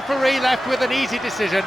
referee left with an easy decision.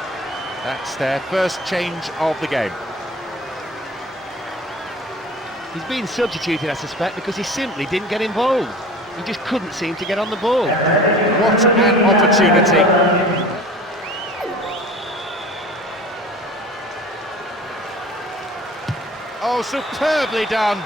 That's their first change of the game. He's been substituted, I suspect, because he simply didn't get involved. He just couldn't seem to get on the ball. What an opportunity. Oh, superbly done.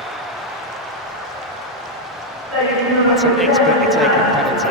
That's an expertly taken penalty.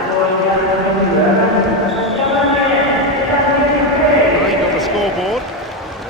Behind on the scoreboard,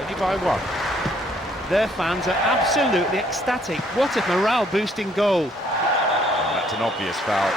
only by one. Their fans are absolutely ecstatic. What a morale-boosting goal. And that's an obvious foul.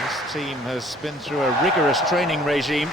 This team has been through a rigorous training regime.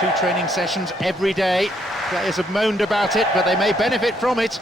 2 training sessions every day. Players have moaned about it, but they may benefit from it.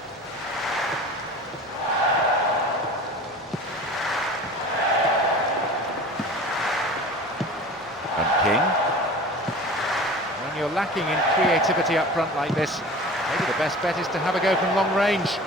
And King. When you're lacking in creativity up front like this, maybe the best bet is to have a go from long range.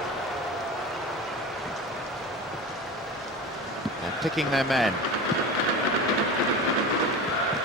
They're picking their men.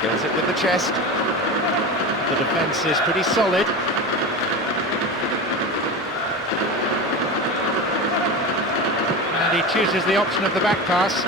Kills it with the chest. The defence is pretty solid. And he chooses the option of the back pass.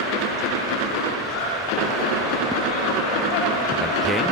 And King.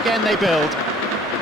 Again they build.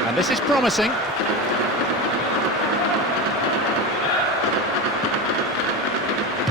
And this is promising.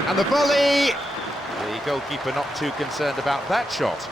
And the volley! The goalkeeper not too concerned about that shot.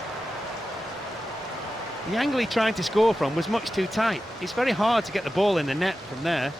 The angle he tried to score from was much too tight. It's very hard to get the ball in the net from there.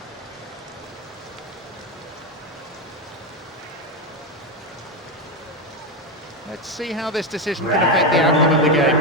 Let's see how this decision can affect the outcome of the game.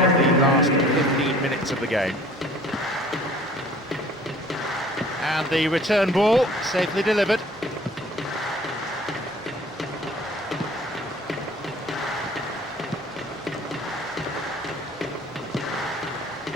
Approaching the last 15 minutes of the game. And the return ball, safely delivered.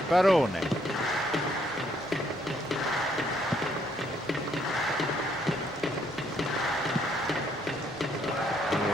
Barone. The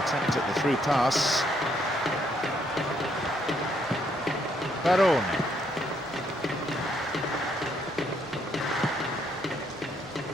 attempt at the through pass. Barone.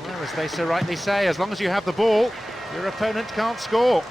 Well, as they so rightly say, as long as you have the ball, your opponent can't score.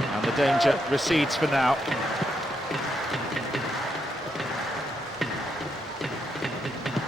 And the danger recedes for now.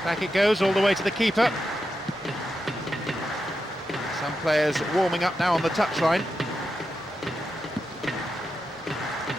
Back it goes all the way to the keeper. Some players warming up now on the touchline.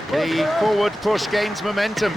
The forward push gains momentum.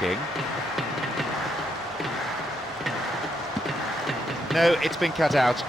King. No, it's been cut out.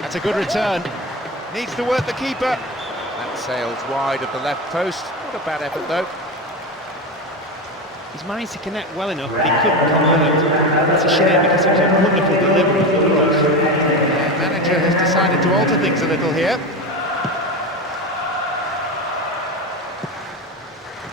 That's a good return. Needs to work the keeper. That sails wide of the left post. Not a bad effort though. He's managed to connect well enough, but he couldn't convert. That's a shame because it was a wonderful delivery from the cross. The manager has decided to alter things a little here.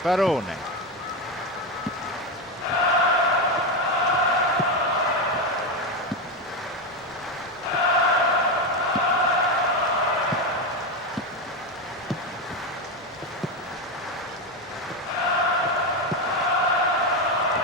Barone.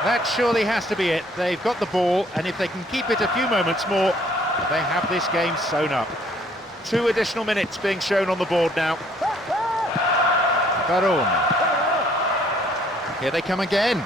That surely has to be it. They've got the ball, and if they can keep it a few moments more, they have this game sewn up. 2 additional minutes being shown on the board now. Barone. Here they come again.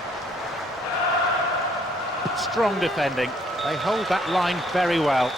Strong defending. They hold that line very well.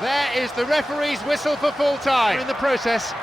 There is the referee's whistle for full time in the process,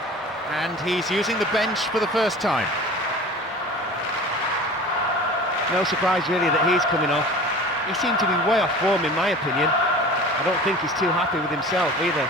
and he's using the bench for the first time. No surprise really that he's coming off. He seemed to be way off form in my opinion. I don't think he's too happy with himself either.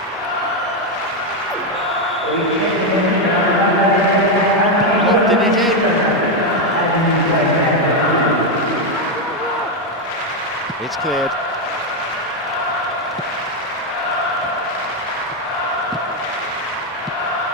it's cleared.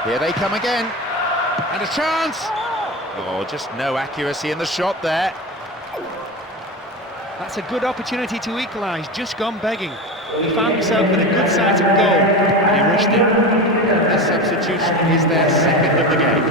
Here they come again. And a chance! Oh, just no accuracy in the shot there. That's a good opportunity to equalise, just gone begging. He found himself with a good sight of goal, and he rushed it. This substitution is their second of the game.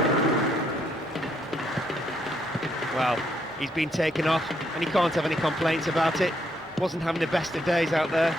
Well, he's been taken off, and he can't have any complaints about it. Wasn't having the best of days out there.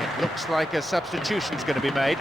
It looks like a substitution's going to be made.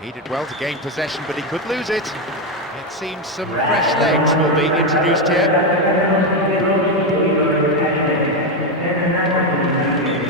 He did well to gain possession, but he could lose it. It seems some fresh legs will be introduced here.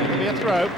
It'll be a throw.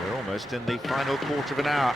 We're almost in the final quarter of an hour.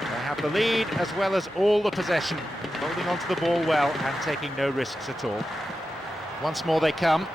They have the lead as well as all the possession, holding onto the ball well and taking no risks at all. Once more they come.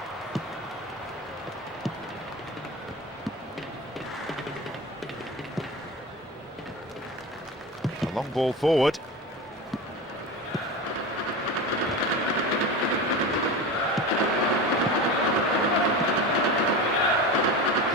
A long ball forward.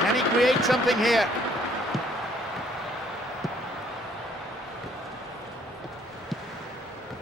Can he create something here?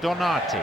Donati.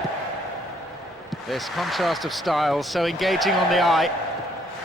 This contrast of styles, so engaging on the eye.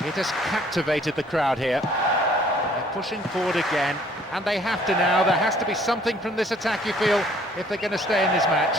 It has captivated the crowd here. They're pushing forward again, and they have to now. There has to be something from this attack, you feel, if they're going to stay in this match.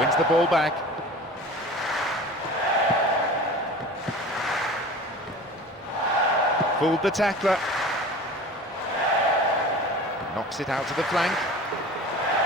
Wins the ball back. Fooled the tackler. Knocks it out to the flank.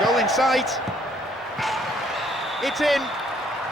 Goal in sight. It's in.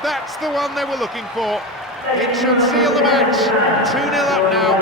That's the one they were looking for. It should seal the match. 2-0 up now.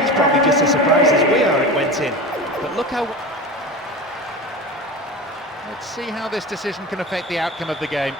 He's probably just as surprised as we are it went in. But look how... Let's see how this decision can affect the outcome of the game.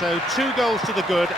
So 2 goals to the good.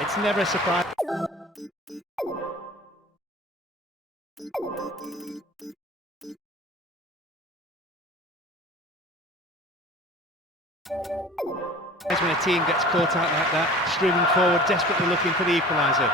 It's never a surprise. When a team gets caught out like that, streaming forward, desperately looking for the equaliser.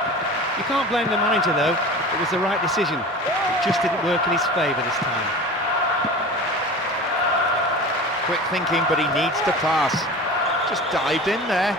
You can't blame the manager though, it was the right decision. It just didn't work in his favour this time. Quick thinking, but he needs to pass. Just dived in there,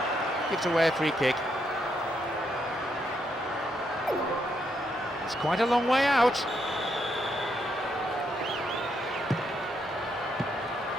gives away a free kick. It's quite a long way out.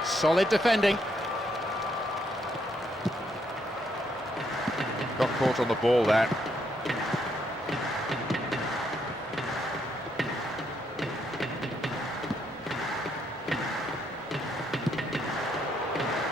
Solid defending. Got caught on the ball there.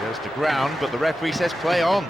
Goes to ground, but the referee says play on.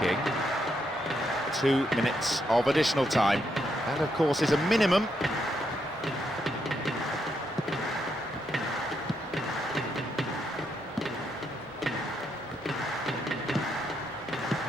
King. 2 minutes of additional time. That, of course, is a minimum.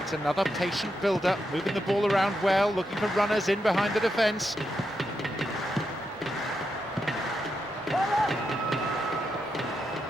It's another patient build-up, moving the ball around well, looking for runners in behind the defence.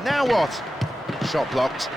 Now what? Shot blocked.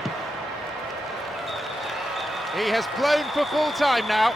He has blown for full time now.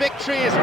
Victory is... We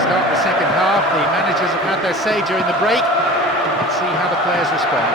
start the second half. The managers have had their say during the break. Let's see how the players respond.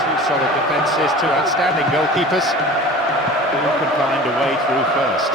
2 solid defences, 2 outstanding goalkeepers. Who can find a way through first?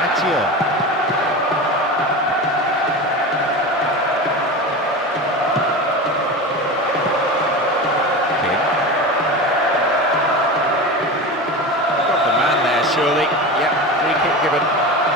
Mathieu. King. Got the man there, surely. Yep, free kick given.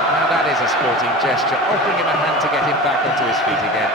Now that is a sporting gesture, offering him a hand to get him back onto his feet again.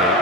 King.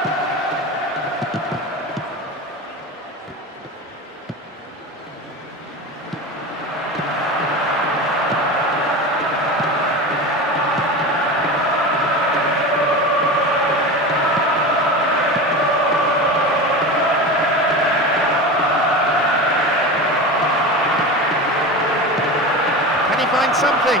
something.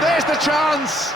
There's the chance.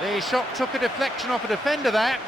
The shot took a deflection off a defender there.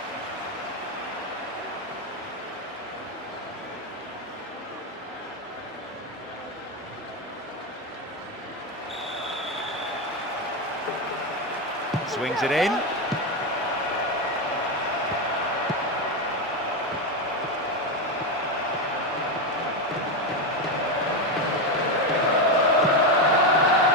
Swings it in.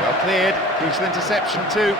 Well cleared, crucial interception too.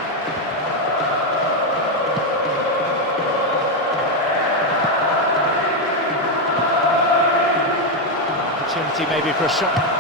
Opportunity maybe for a shot.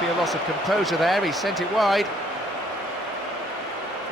Maybe a loss of composure there, he sent it wide.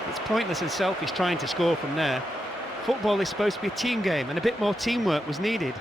It's pointless and selfish trying to score from there. Football is supposed to be a team game, and a bit more teamwork was needed.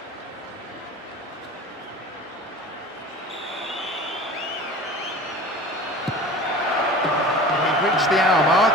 We've reached the hour mark.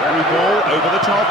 Through ball over the top.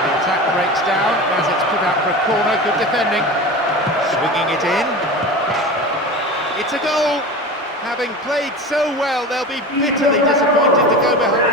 The attack breaks down as it's put out for a corner. Good defending. Swinging it in. It's a goal. Having played so well, they'll be bitterly disappointed to go behind.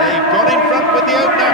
They've gone in front with the opener.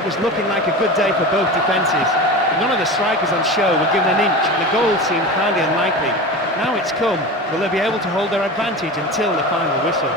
It was looking like a good day for both defences. None of the strikers on show were given an inch, and the goal seemed highly unlikely. Now it's come. Will they be able to hold their advantage until the final whistle?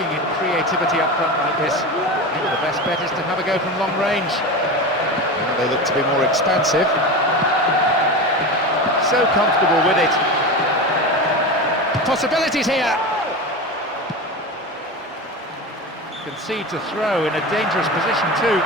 In creativity up front like this, maybe the best bet is to have a go from long range. They look to be more expansive. So comfortable with it. Possibilities here. Concede to throw in a dangerous position too.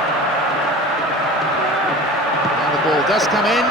Now the ball does come in.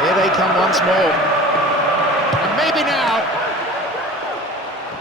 Here they come once more. And maybe now.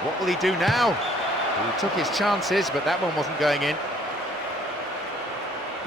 What will he do now? He took his chances, but that one wasn't going in.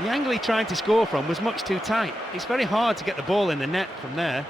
The angle he tried to score from was much too tight. It's very hard to get the ball in the net from there.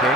King.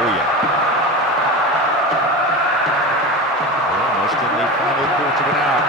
Booyah. We're almost in the final quarter of an hour.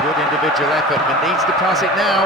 Good individual effort, but needs to pass it now.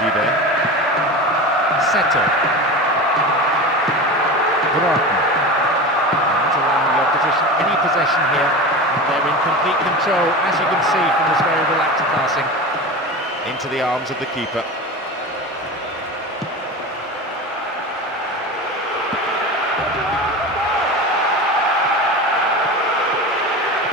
Gibe. Seto. Broughton. Not allowing the opposition any possession here, and they're in complete control, as you can see from this very relaxed passing into the arms of the keeper.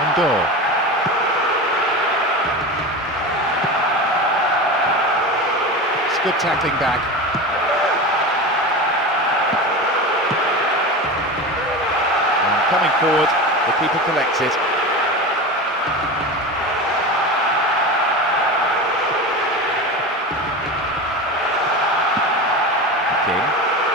Andor. Good tackling back. And coming forward, the keeper collects it. King.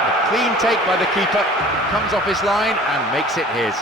A clean take by the keeper, comes off his line and makes it his.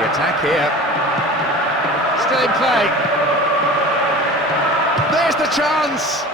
Attack here, still in play. There's the chance.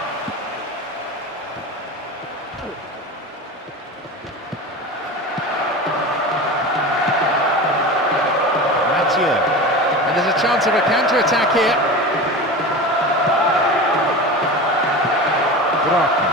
Mathieu, and there's a chance of a counter-attack here. Broughton.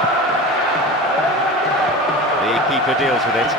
The keeper deals with it.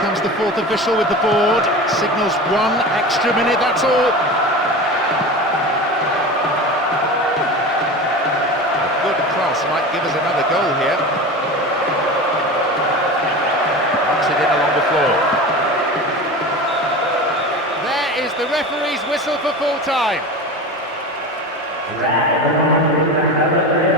Comes That's the fourth official with the board. Signals 1 extra minute, that's all. A good cross might give us another goal here. Knocks it in along the floor. There is the referee's whistle for full time.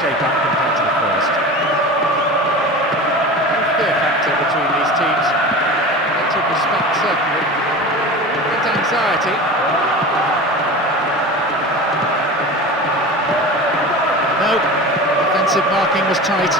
Shape up compared to the first. No fear factor between these teams. Plenty of respect, certainly. Bit anxiety. No, defensive marking was tight.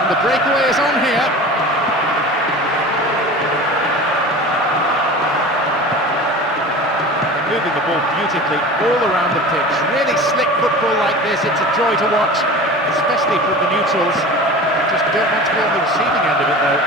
And the breakaway is on here. Moving the ball beautifully all around the pitch. Really slick football like this, it's a joy to watch, especially from the neutrals. Just don't want to be on the receiving end of it though.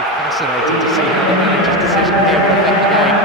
Fascinating to see how the manager's decision here will affect the game.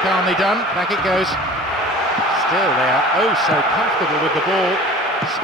Calmly done, back it goes. Still they are oh so comfortable with the ball,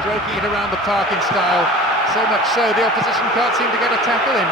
stroking it around the park in style, so much so the opposition can't seem to get a tackle in.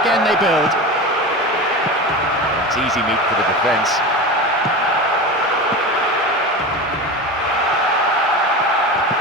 Again they build. That's easy meat for the defence.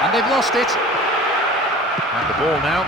And they've lost it. And the ball now.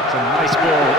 It's a nice ball.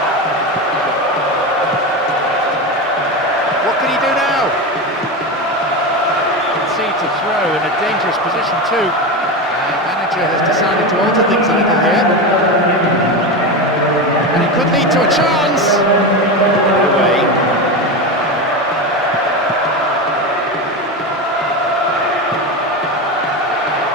What can he do now? Concede to throw in a dangerous position too. The manager has decided to alter things a little here. And it could lead to a chance. Away.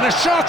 And a shot!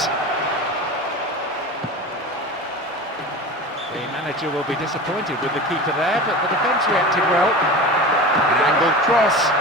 The manager will be disappointed with the keeper there, but the defence reacted well. An angled cross.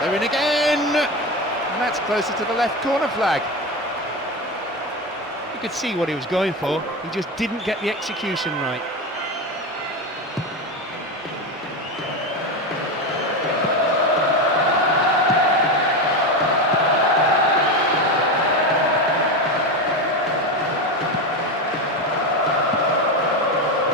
They're in again! And that's closer to the left corner flag. You could see what he was going for, he just didn't get the execution right.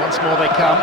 Once more they come.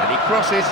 And he crosses.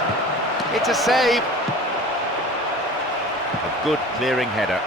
It's a save. A good clearing header.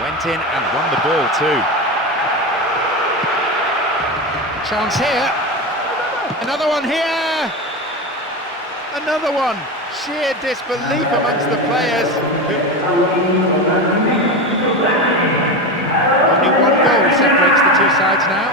Went in and won the ball too. Chance here. Another one here. Another one. Sheer disbelief amongst the players. Only one goal separates the two sides now.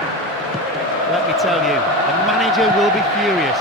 Let me tell you, the manager will be furious.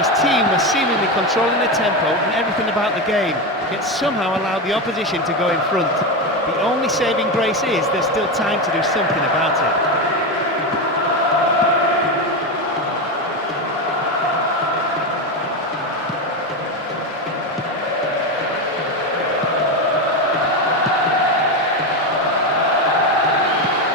His team was seemingly controlling the tempo and everything about the game, yet somehow allowed the opposition to go in front. The only saving grace is there's still time to do something about it.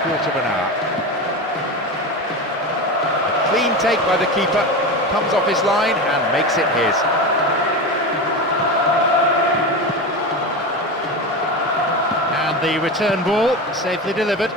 Quarter of an hour. A clean take by the keeper, comes off his line and makes it his. And the return ball safely delivered.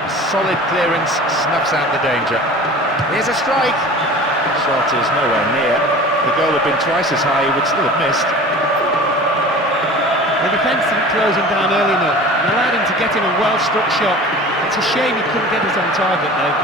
A solid clearance snuffs out the danger. Here's a strike. The shot is nowhere near. If the goal had been twice as high, he would still have missed. The defence didn't close him down early enough and allowed him to get him a well-struck shot. It's a shame he couldn't get it on target though.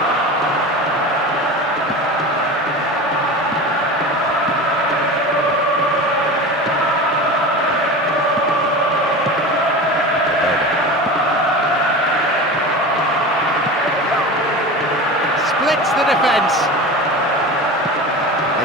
Splits the defence.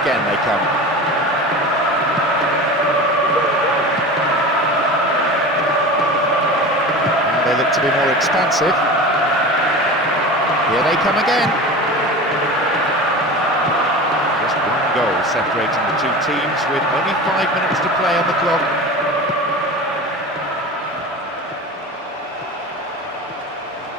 Again they come. Now they look to be more expansive. Here they come again. Just one goal separating the two teams with only 5 minutes to play on the clock.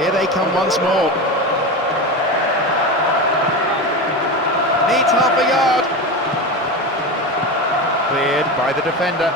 Here they come once more. Needs half a yard. Cleared by the defender.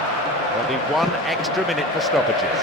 There'll be 1 extra minute for stoppages.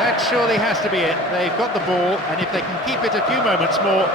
That surely has to be it. They've got the ball, and if they can keep it a few moments more,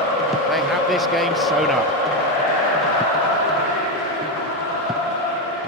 they have this game sewn up.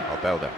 Albelda.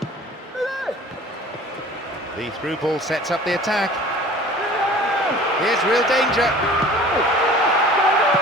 The through ball sets up the attack. Here's real danger.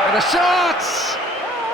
And a shot!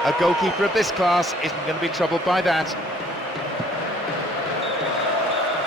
A goalkeeper of this class isn't going to be troubled by that.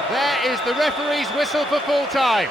There is the referee's whistle for full time.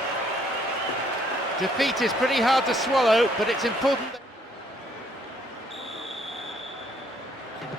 Defeat is pretty hard to swallow, but it's important.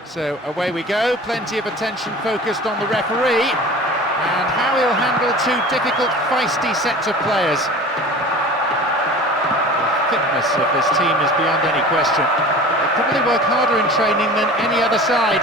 So away we go, plenty of attention focused on the referee. And how he'll handle 2 difficult, feisty sets of players. The fitness of this team is beyond any question. They probably work harder in training than any other side.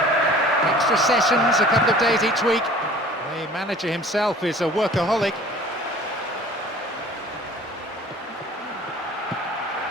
Extra sessions, a couple of days each week. The manager himself is a workaholic.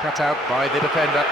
Cut out by the defender.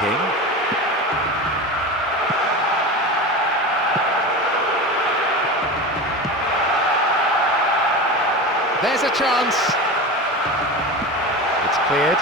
King. There's a chance. It's cleared.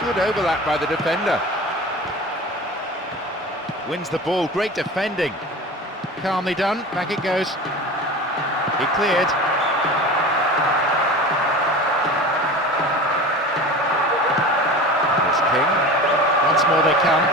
Good overlap by the defender. Wins the ball, great defending. Calmly done, back it goes. He cleared. King. Once more they come.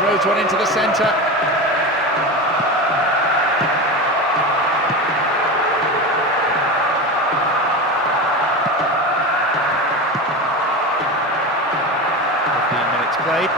Throws one into the centre. Played.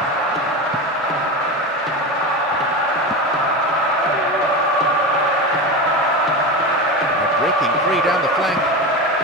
They're breaking free down the flank.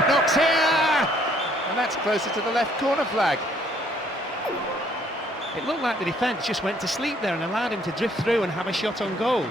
Knocks here! And that's closer to the left corner flag. It looked like the defence just went to sleep there and allowed him to drift through and have a shot on goal.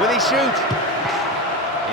Will he shoot?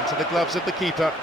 Into the gloves of the keeper.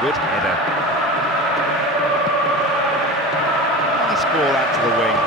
Good header. Nice ball out to the wing.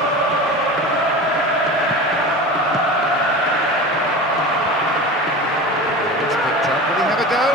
It's picked up. Will he have a go?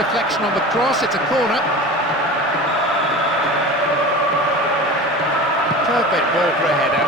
Deflection on the cross. It's a corner. Perfect ball for a header.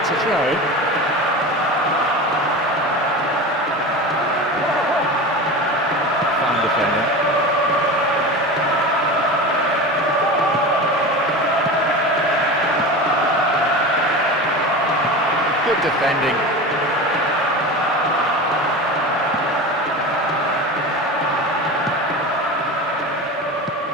It's a throw. Good defending.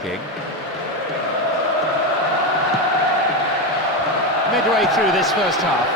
King. Midway through this first half,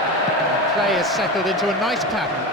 play has settled into a nice pattern.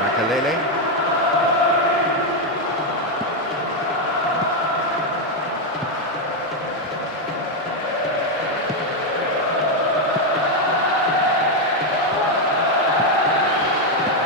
Makalele.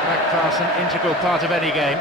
Back pass, an integral part of any game.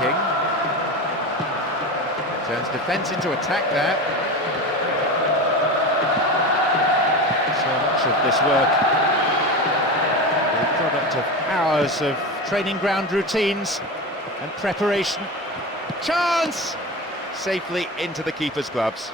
King turns defence into attack there. So much of this work, the product of hours of training ground routines and preparation. Chance! Safely into the keeper's gloves.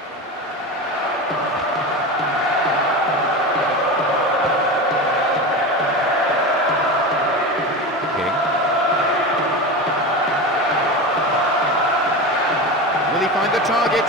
Will he find the target?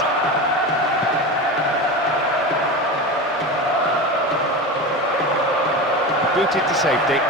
Booted to safety.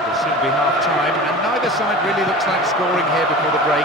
It'll soon be half-time, and neither side really looks like scoring here before the break.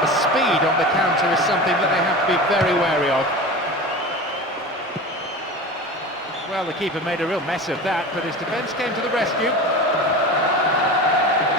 The speed on the counter is something that they have to be very wary of. Well, the keeper made a real mess of that, but his defence came to the rescue.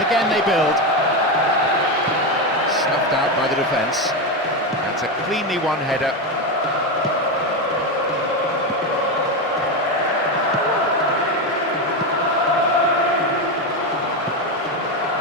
Again they build. Snuffed out by the defence. That's a cleanly won header.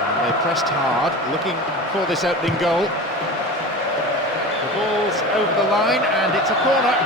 And they pressed hard, looking for this opening goal. The ball's over the line, and it's a corner.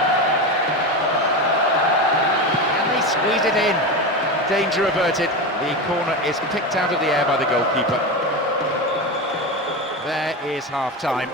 And they squeeze it in. Danger averted. The corner is picked out of the air by the goalkeeper. There is half-time.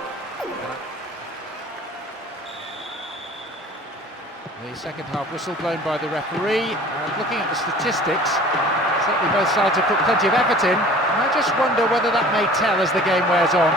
The second half whistle blown by the referee. And looking at the statistics, certainly both sides have put plenty of effort in. And I just wonder whether that may tell as the game wears on.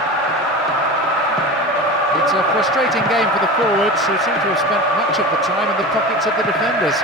It's a frustrating game for the forwards, who seem to have spent much of the time in the pockets of the defenders.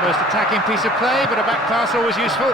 Most attacking piece of play, but a back pass always useful.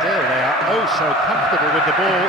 Still, they are oh so comfortable with the ball,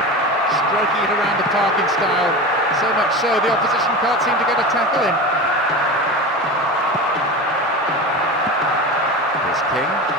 stroking it around the park in style, so much so the opposition can't seem to get a tackle in. Here's King.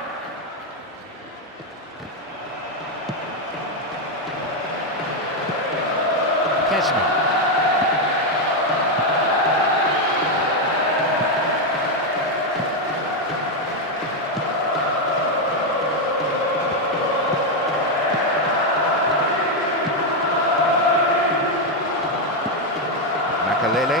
Makalele.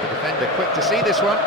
The defender quick to see this one.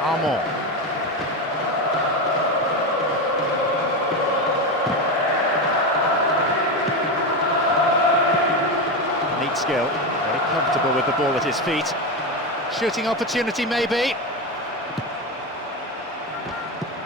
Armand. Neat skill, very comfortable with the ball at his feet. Shooting opportunity maybe.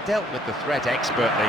Dealt with the threat expertly.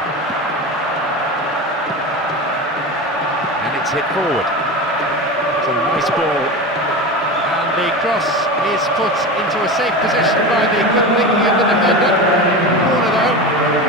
And it's hit forward. It's a nice ball. And the cross is put into a safe position by the good thinking of the defender. Corner though.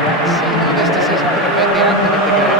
Let's see how this decision can affect the outcome of the game.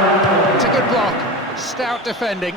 It's a good block. Stout defending.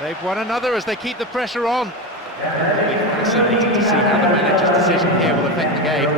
They've won another as they keep the pressure on. It'll be fascinating to see how the manager's decision here will affect the game.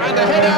And a header!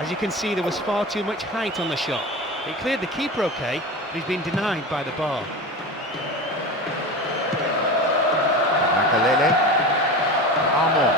As you can see, there was far too much height on the shot. It cleared the keeper okay, but he's been denied by the bar. Makalele. Armour.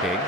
King.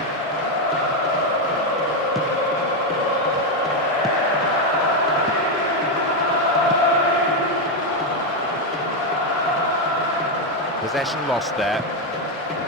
Possession lost there.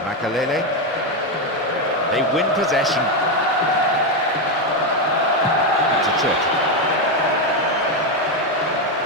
Makalele. They win possession. It's a trip.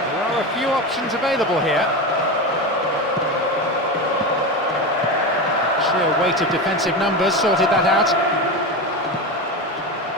There are a few options available here. Sheer weight of defensive numbers sorted that out.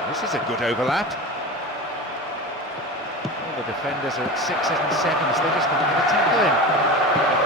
This is a good overlap. All the defenders are at 6s and 7s. They just can't get a tackle in.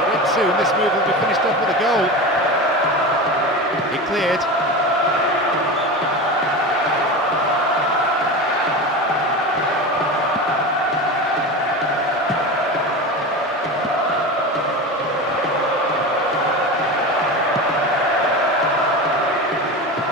But soon this move will be finished off with a goal. He cleared.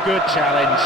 Good challenge.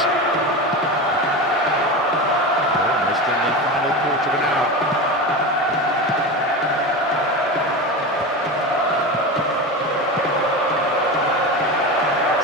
Almost in the final quarter of an hour.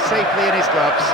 Safely in his gloves.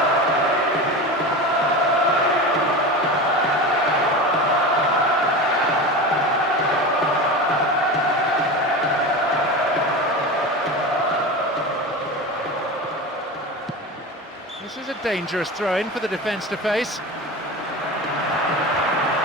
This is a dangerous throw-in for the defence to face.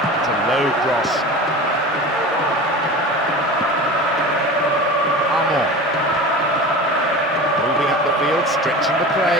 It's a low cross. Armour. Moving up the field, stretching the play.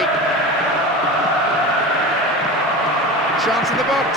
Chance in the box.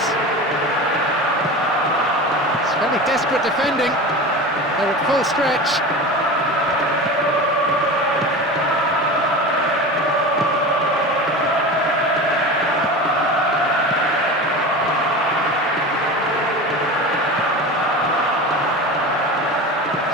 It's fairly desperate defending. They're at full stretch.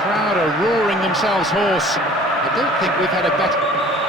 Crowd are roaring themselves hoarse. I don't think we've had a better...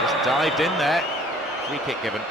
Just dived in there. Free kick given.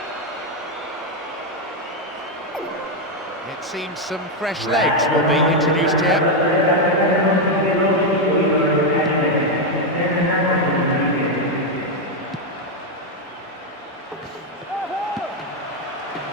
It seems some fresh legs will be introduced here.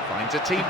Finds a team.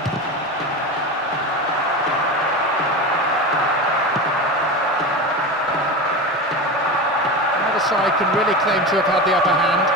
Neither side can really claim to have had the upper hand.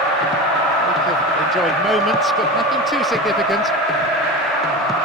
We've enjoyed moments, but nothing too significant.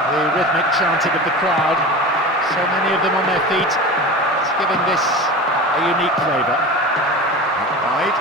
The rhythmic chanting of the crowd, so many of them on their feet, it's giving this a unique flavour. Up wide.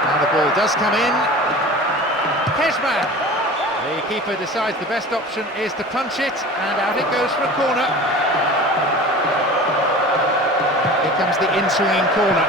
Now the ball does come in. Kesman! The keeper decides the best option is to punch it, and out it goes for a corner. Here comes the in-swinging corner.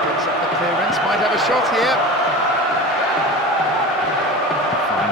Picks up the clearance, might have a shot here.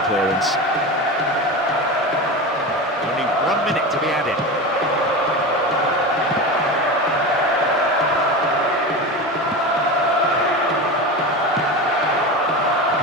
Clearance. Only 1 minute to be added.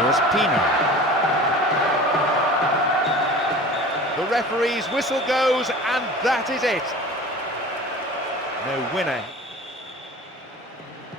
Here's Pino. The referee's whistle goes, and that is it. No winner.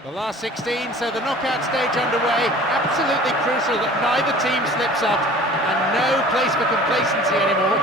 The last 16, so the knockout stage underway. Absolutely crucial that neither team slips up, and no place for complacency anymore.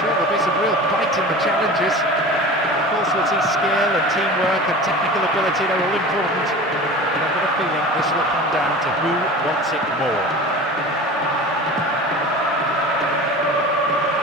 Sure, there'll be some real bite in the challenges. Of course, we'll see skill and teamwork and technical ability, they're all important. But I've got a feeling this will come down to who wants it more.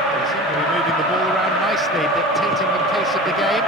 They seem to be moving the ball around nicely, dictating the pace of the game.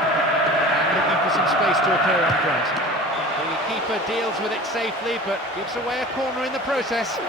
Looking for some space to appear up front. The keeper deals with it safely, but gives away a corner in the process.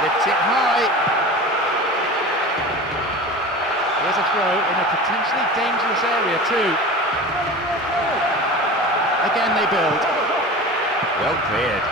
Lifts it high. There's a throw in a potentially dangerous area too. Again they build. Well cleared.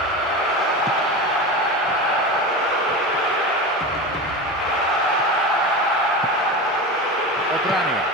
Obrania.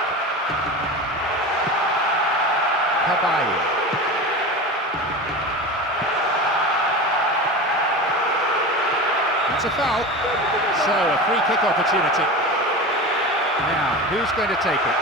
Caballo. It's a foul. So, a free kick opportunity. Now, who's going to take it?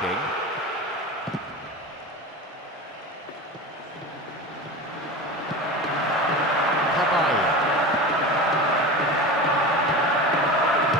King.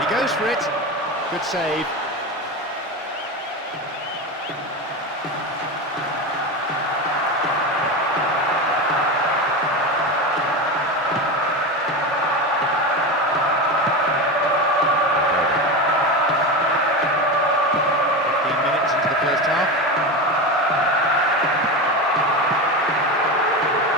He goes for it. Good save.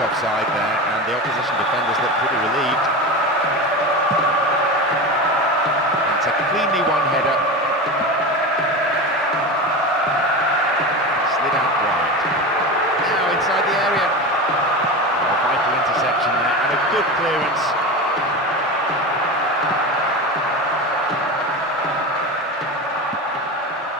Offside there, and the opposition defenders look pretty relieved. It's a cleanly won header. Slid out wide. Now inside the area. A vital interception there, and a good clearance.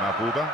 Mabuba.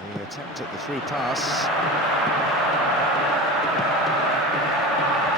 The attempt at the through pass.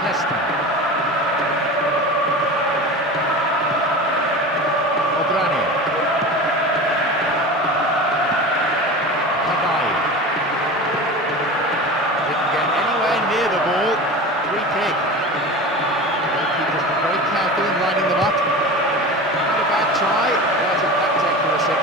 Leicester. O'Brien. Cabaye. Didn't get anywhere near the ball. Free kick. Goalkeeper's been very careful in lining them up. Not a bad try, but it lacked accuracy.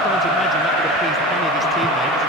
Can't imagine that would have pleased any of his teammates.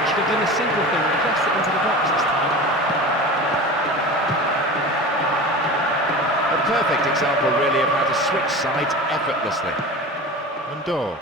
He should have done a simple thing and pressed it into the box this time. A perfect example, really, of how to switch sides effortlessly. Ndor.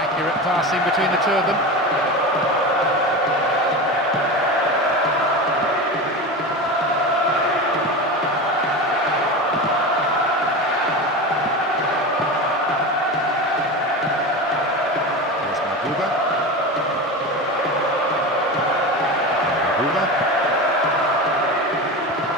Accurate passing between the two of them.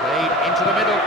Played into the middle.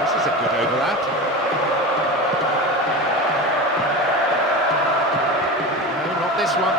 This is a good overlap. No, not this one.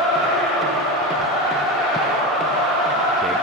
King.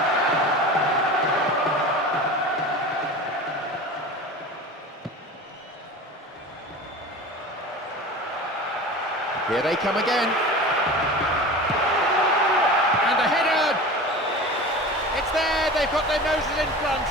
Here they come again. And a header! It's there, they've got their noses in front.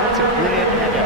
That's a brilliant header.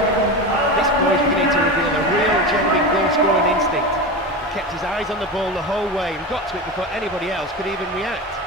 This boy's beginning to reveal a real genuine goal-scoring instinct. He kept his eyes on the ball the whole way and got to it before anybody else could even react.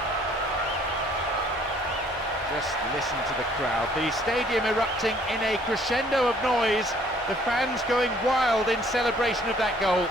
Just listen to the crowd. The stadium erupting in a crescendo of noise. The fans going wild in celebration of that goal.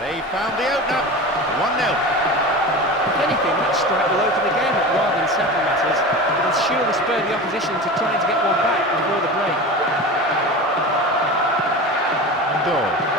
They found the opener. 1-0. If anything, that strike will open the game up rather than settle matters. It'll surely spur the opposition to trying to get one back before the break. Ndor.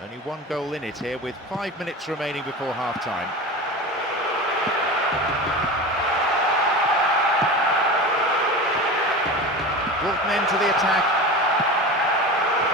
Only one goal in it here with 5 minutes remaining before half-time. Brought an end to the attack.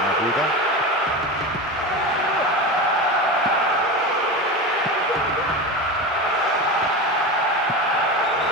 Mabuba.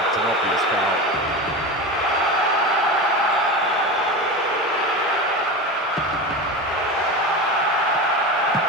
It's an obvious foul.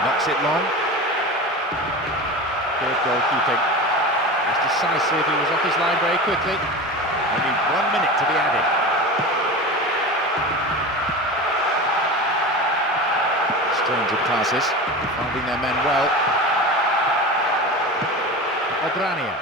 Knocks it long. Good goalkeeping. It's Decisive, he was off his line very quickly. Only 1 minute to be added. Strange of passes, finding their men well. Obrania.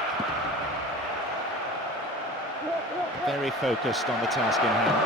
Very focused on the task in hand.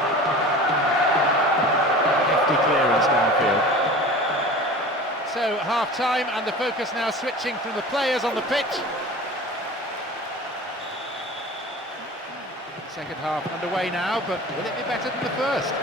Hefty clearance downfield. So, half-time, and the focus now switching from the players on the pitch. Second half underway now, but will it be better than the first?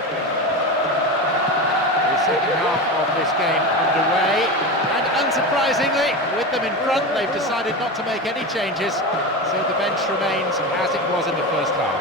The second half of this game underway, and unsurprisingly, with them in front, they've decided not to make any changes, so the bench remains as it was in the first half.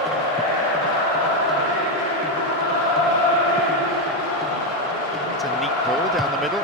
It's a neat ball down the middle.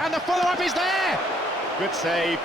And the follow-up is there! Good save.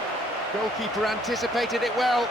Goalkeeper anticipated it well.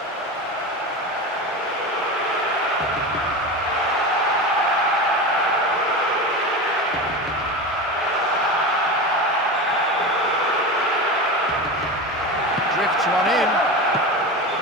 Drifts one in.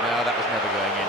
No, that was never going in.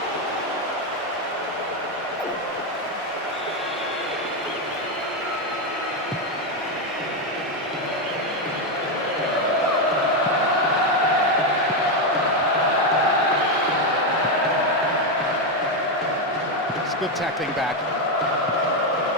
It's good tackling back.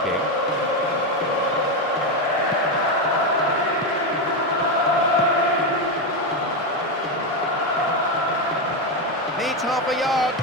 King. Needs half a yard.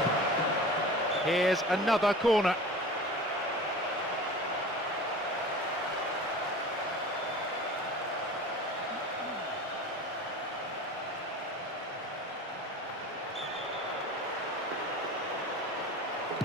Here's another corner.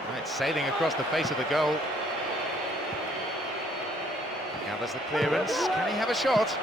Right, sailing across the face of the goal. Gathers the clearance. Can he have a shot?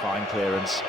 Fine clearance.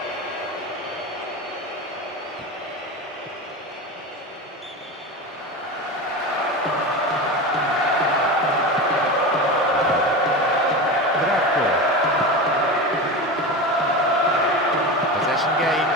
Possession gained.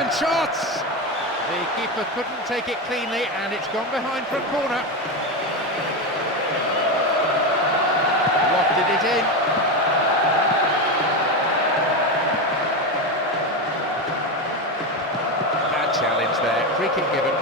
And shots! The keeper couldn't take it cleanly, and it's gone behind for a corner. Lofted it in. Bad challenge there, free kick given.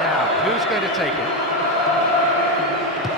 Now, who's going to take it?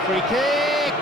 Free kick!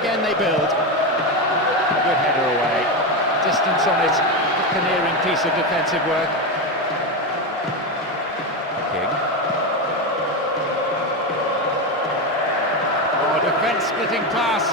Again they build. Good header away. Distance on it. A clearing piece of defensive work. King. Oh, defence-splitting pass.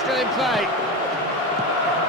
Still in play.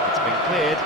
It's been cleared.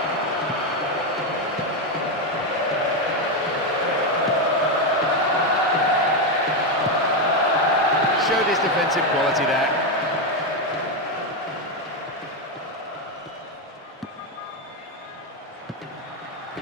Showed his defensive quality there.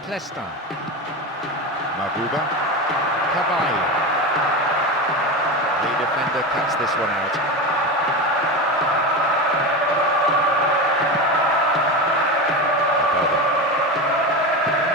Clestin. Mabuba. Caballo. The defender cuts this one out.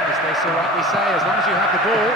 As they so rightly say, as long as you have the ball,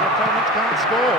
your opponent can't score.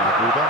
Mabuba.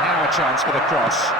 Now a chance for the cross.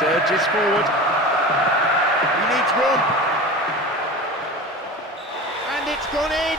Surges forward. He needs room. And it's gone in.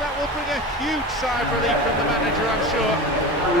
That will bring a huge sigh of relief from the manager, I'm sure.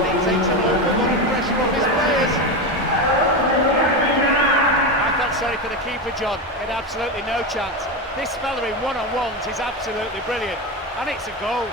And it takes an awful lot of pressure off his players. I felt sorry for the keeper, John. He had absolutely no chance. This fella in one-on-ones is absolutely brilliant. And it's a goal.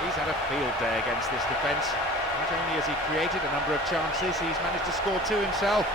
He's had a field day against this defence. Not only has he created a number of chances, he's managed to score two himself.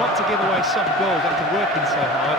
want to give away soft goals after working so hard.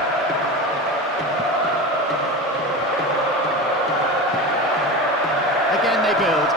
Again they build.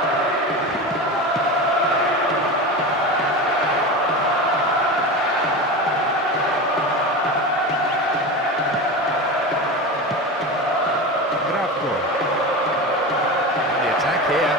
The attack here.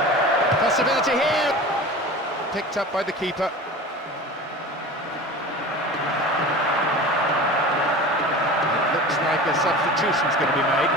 Possibility here. Picked up by the keeper. It looks like a substitution's going to be made.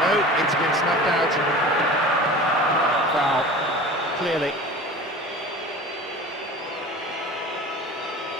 No, it's been snuffed out. Foul, clearly.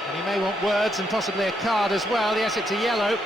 And he may want words and possibly a card as well. Yes, it's a yellow.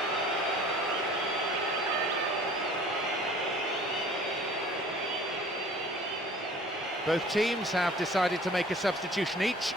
Both teams have decided to make a substitution each.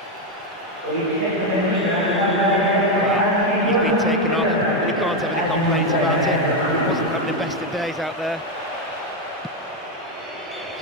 He's been taken off, and he can't have any complaints about it. He wasn't having the best of days out there.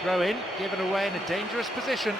Throw in, given away in a dangerous position.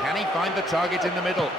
Can he find the target in the middle?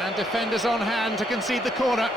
And defenders on hand to concede the corner.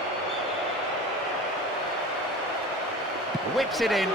Whips it in.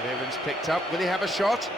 Clearance picked up. Will he have a shot?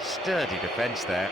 Sturdy defence there.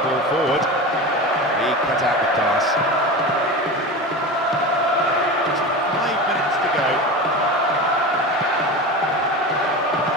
Ball forward. He cut out the pass. Just 5 minutes to go.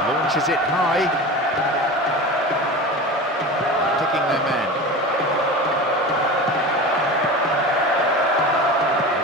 Launches it high. Picking their men.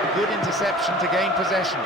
A good interception to gain possession.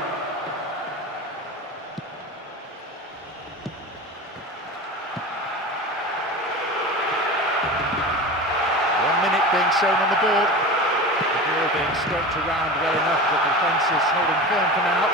Being shown on the board. The ball being stroked around well enough that the defence is holding firm for now.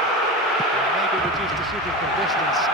And maybe reduced to shooting from distance.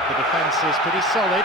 The defence is pretty solid.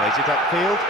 Plays it upfield.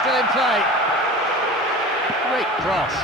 Still in play. Great cross.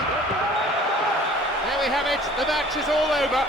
There we have it. The match is all over.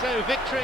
So, victory.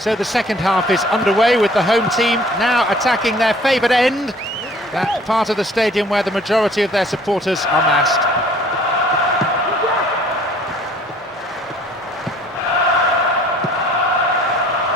So the second half is underway with the home team now attacking their favoured end, that part of the stadium where the majority of their supporters are massed.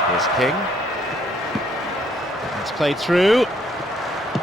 Here's King. It's played through.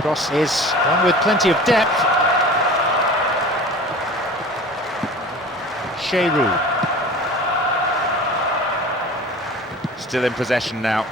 Cross is one with plenty of depth. Sheru. Still in possession now.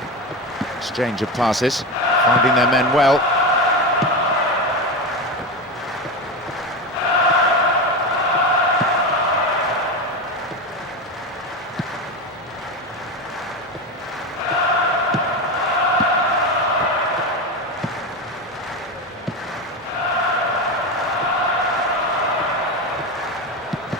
Exchange of passes, finding their men well.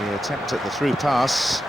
The attempt at the through pass.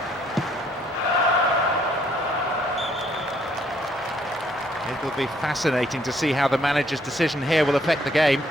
It will be fascinating to see how the manager's decision here will affect the game.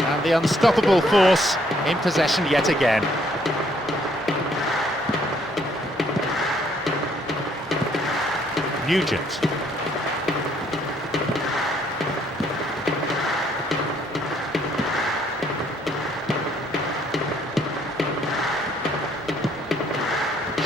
And the unstoppable force in possession yet again. Nugent.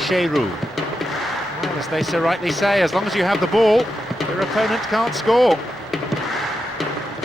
Sheru. Well, as they so rightly say, as long as you have the ball, your opponent can't score.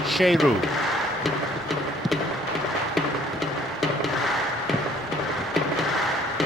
Sheru.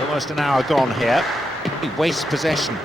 Almost an hour gone here. He wastes possession.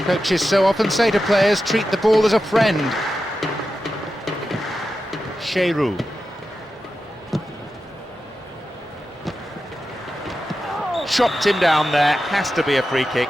Coaches so often say to players, treat the ball as a friend. Sheru. Chopped him down there, has to be a free kick.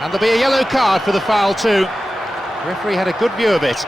And there'll be a yellow card for the foul too. The referee had a good view of it.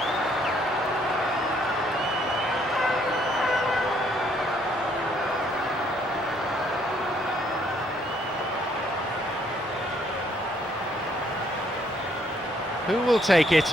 Who will take it?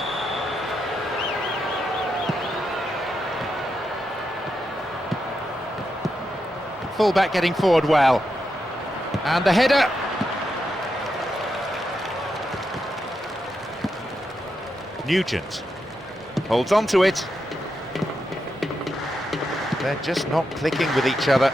Fullback getting forward well. And the header. Nugent holds on to it. They're just not clicking with each other.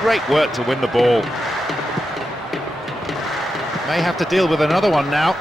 Great work to win the ball. May have to deal with another one now.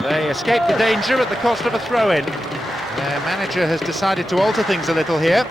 They escape the danger at the cost of a throw-in. Their manager has decided to alter things a little here.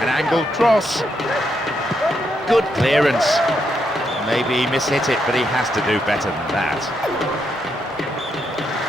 An angled cross. Good clearance. Maybe he mishit it, but he has to do better than that.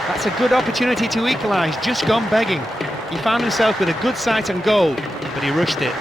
That's a good opportunity to equalise, just gone begging. He found himself with a good sight on goal, but he rushed it.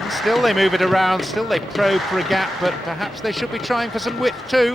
And still they move it around, still they probe for a gap, but perhaps they should be trying for some width too.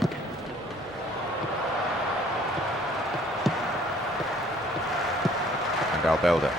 And Albelda.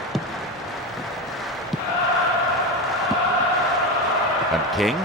And King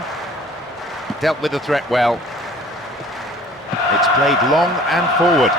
dealt with the threat well. It's played long and forward.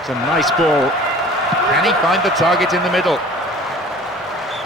It's a nice ball. Can he find the target in the middle?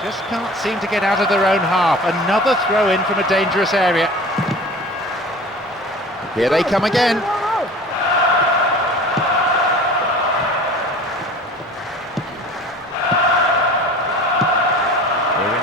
Just can't seem to get out of their own half. Another throw in from a dangerous area. Here they come again.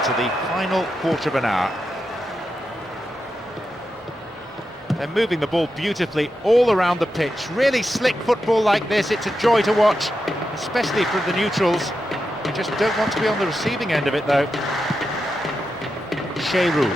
To the final quarter of an hour. They're moving the ball beautifully all around the pitch. Really slick football like this, it's a joy to watch, especially for the neutrals. You just don't want to be on the receiving end of it though. Sheru.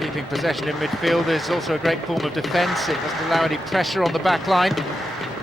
Keeping possession in midfield is also a great form of defence. It doesn't allow any pressure on the back line.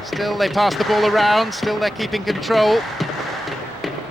Still they pass the ball around, still they're keeping control.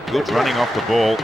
Good running off the ball.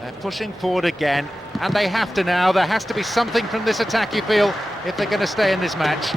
They're pushing forward again, and they have to now. There has to be something from this attack, you feel, if they're going to stay in this match.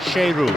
Sheru.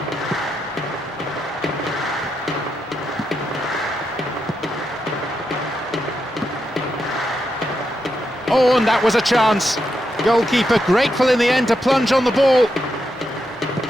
Oh, and that was a chance. Goalkeeper grateful in the end to plunge on the ball.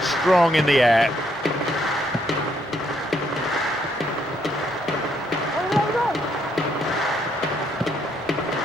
Strong in the air.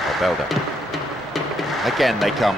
Albelda. Again they come.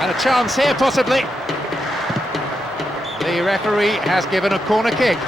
And a chance here possibly. The referee has given a corner kick.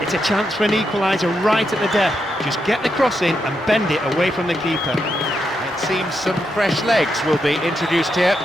It's a chance for an equaliser right at the death. Just get the cross in and bend it away from the keeper. It seems some fresh legs will be introduced here.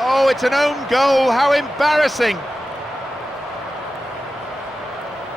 Oh, it's an own goal, how embarrassing!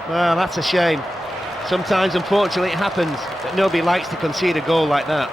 Well, that's a shame. Sometimes, unfortunately, it happens that nobody likes to concede a goal like that.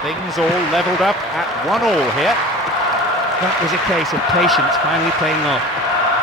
Things all levelled up at 1-1 here. That was a case of patience finally paying off.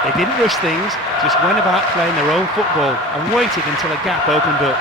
They didn't rush things, just went about playing their own football and waited until a gap opened up.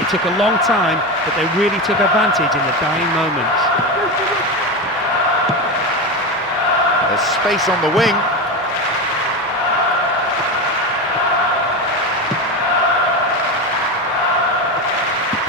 It took a long time, but they really took advantage in the dying moments. There's space on the wing.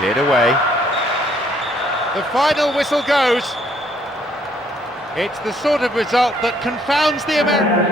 Cleared away. The final whistle goes. It's the sort of result that confounds the Americans.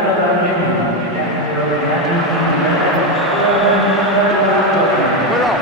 We're off.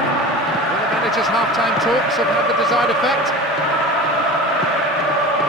Will the manager's half-time talks have had the desired effect?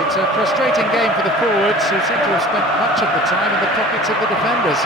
It's a frustrating game for the forwards, who seem to have spent much of the time in the pockets of the defenders.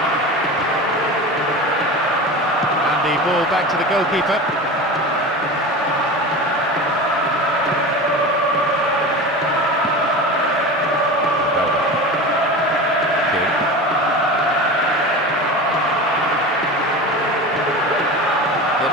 And the ball back to the goalkeeper.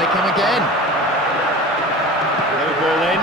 Come again. Low ball in.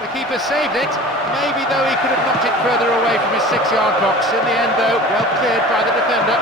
The keeper saved it. Maybe though he could have knocked it further away from his 6-yard box. In the end though, well cleared by the defender.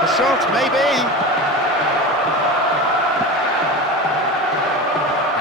The shot, maybe.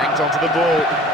Hangs onto the ball.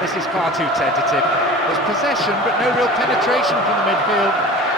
This is far too tentative. There's possession, but no real penetration from the midfield.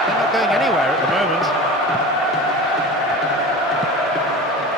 They're not going anywhere at the moment.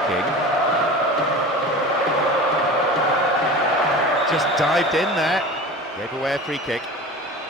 King. Just dived in there. Gave away a free kick.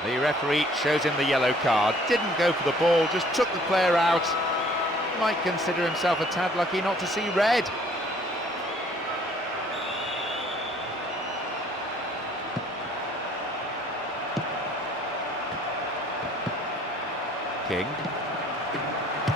The referee shows him the yellow card. Didn't go for the ball, just took the player out. Might consider himself a tad lucky not to see red. King.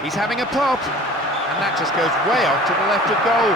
He's having a pop, and that just goes way off to the left of goal.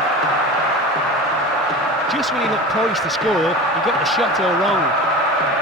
Just when he looked poised to score, he got the shot all wrong.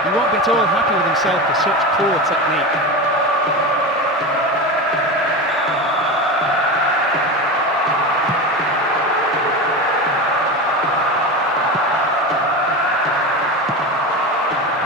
He won't get all happy with himself for such poor technique.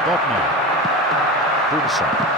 Bodmer. Boomson.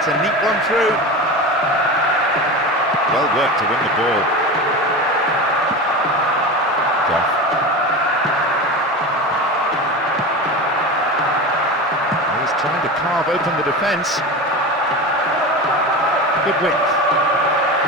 It's a neat one through. Well worked to win the ball. Duff. He's trying to carve open the defence. Good width.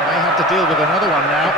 May have to deal with another one now.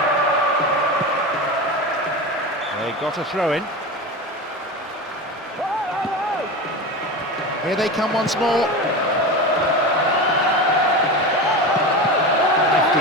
They got a throw in. Here they come once more.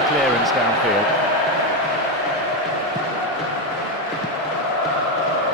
Clearance downfield.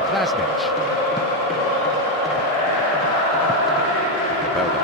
Klasnic. Belda.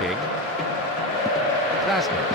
King. Klasnic.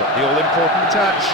Got the all-important touch.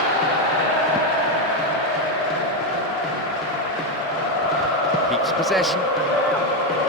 Keeps possession.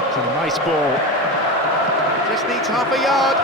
It's a nice ball. Just needs half a yard.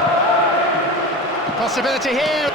Possibility here.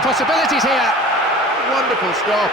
Possibilities here. Wonderful stop.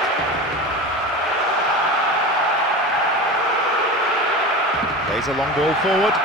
Plays a long ball forward.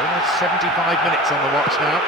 Almost 75 minutes on the watch now.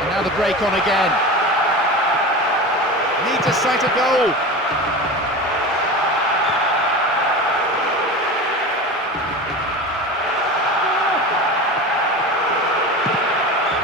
And now the break on again. Needs a sight of goal.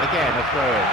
Again, a throw-in.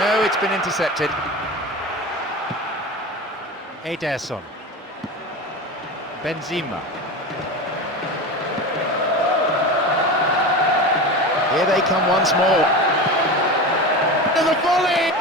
No, it's been intercepted. Ederson. Benzema. Here they come once more. And the volley!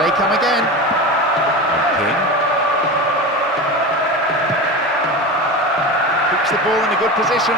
they come again. King keeps the ball in a good position.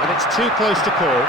But it's too close to call.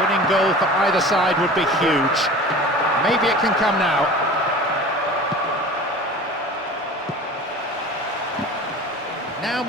Winning goal for either side would be huge. Maybe it can come now. Now,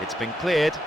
it's been cleared.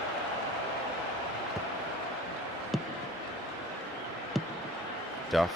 Duff.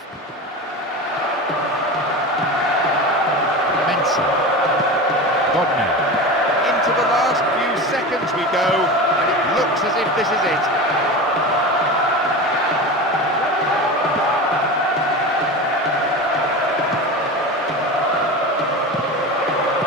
Mensa. Godman. Into the last few seconds we go, and it looks as if this is it.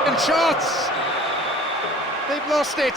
And shots! They've lost it.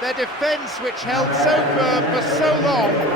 Their defence, which held so firm for so long. They've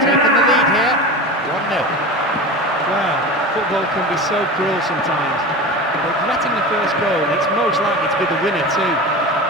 taken the lead here, 1-0. Wow, football can be so cruel sometimes. But letting the first goal, and it's most likely to be the winner too.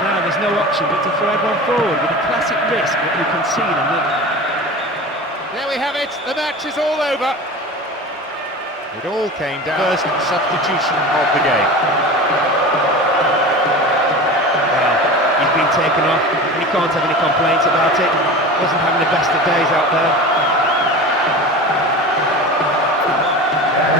Now there's no option but to throw everyone forward with a classic risk that you can see them. There we have it, the match is all over. It all came down. First substitution of the game. Well, he's been taken off, and he can't have any complaints about it. Wasn't having the best of days out there.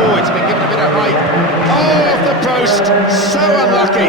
Oh, it's been given a bit of height. Oh, off the post, so unlucky.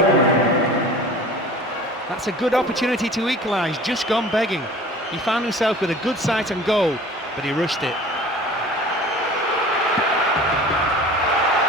That's a good opportunity to equalise, just gone begging. He found himself with a good sight and goal, but he rushed it.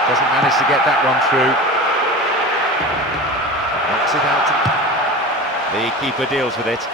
Doesn't manage to get that one through. Knocks it out. The keeper deals with it.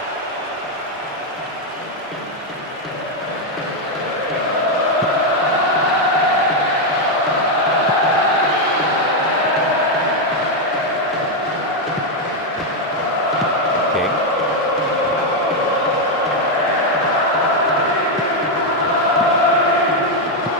King.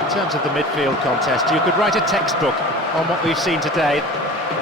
In terms of the midfield contest, you could write a textbook on what we've seen today.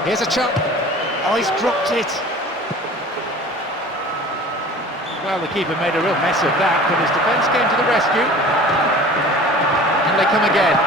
Here's a chance. Oh, he's dropped it. Well, the keeper made a real mess of that, but his defence came to the rescue. And they come again.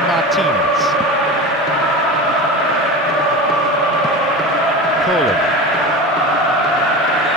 Martinez. Colin.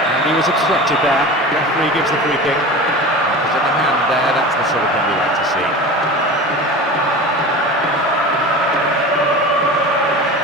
And he was obstructed there. Referee gives the free kick. There's in the hand there, that's the sort of thing we like to see.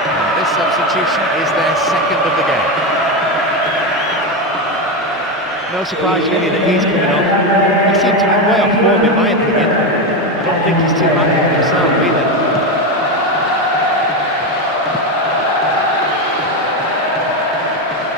And this substitution is their second of the game. No surprise really that he's coming off. He seemed to be way off form in my opinion. I don't think he's too happy with himself either.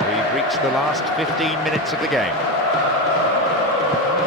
We've reached the last 15 minutes of the game.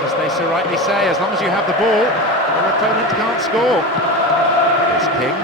As they so rightly say, as long as you have the ball, your opponent can't score. Here's King.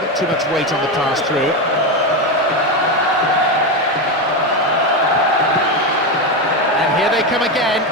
Bit too much weight on the pass through. Here they come again.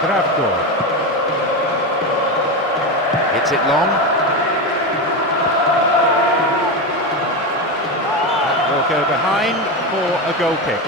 Gravgård. Hits it long. That will go behind for a goal kick.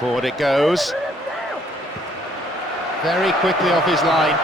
Forward it goes. Very quickly off his line.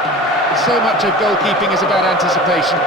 So much of goalkeeping is about anticipation.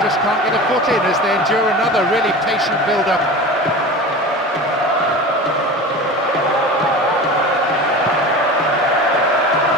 Just can't get a foot in as they endure another really patient build-up.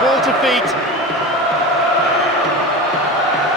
Ball to feet.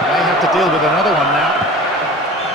May have to deal with another one now.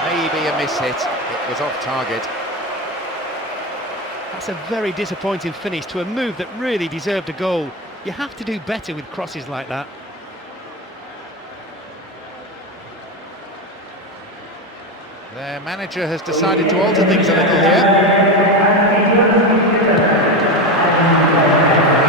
Maybe a miss-hit. It was off target. That's a very disappointing finish to a move that really deserved a goal. You have to do better with crosses like that. Their manager has decided to alter things a little here.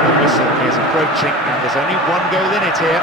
The whistle is approaching, and there's only one goal in it here.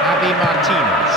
Javi Martinez.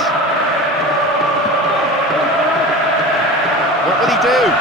What will he do?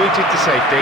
Booted to safety.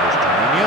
Here's Tainio.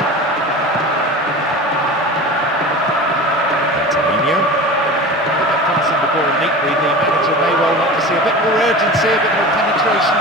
Passing the ball neatly, the manager may well want to see a bit more urgency, a bit more penetration.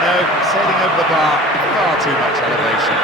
No, sailing over the bar, far too much elevation.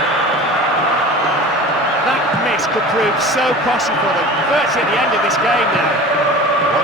That miss could prove so costly for them. Virtually at the end of this game now.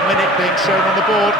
1 minute being shown on the board.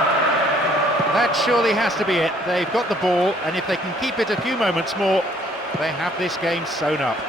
That surely has to be it. They've got the ball, and if they can keep it a few moments more, they have this game sewn up.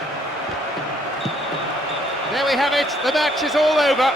There we have it, the match is all over.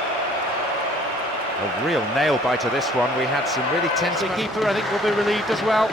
A real nail-biter this one. We had some really tense. The keeper, I think, will be relieved as well.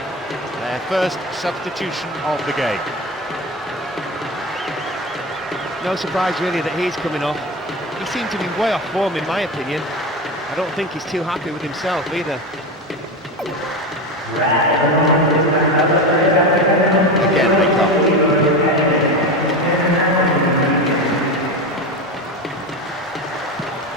Their first substitution of the game. No surprise really that he's coming off. He seemed to be way off form in my opinion. I don't think he's too happy with himself either. Again they come.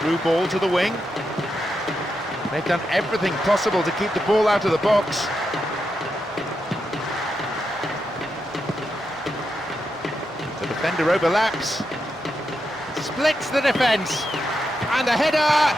Through ball to the wing. They've done everything possible to keep the ball out of the box. The defender overlaps. Splits the defence. And a header!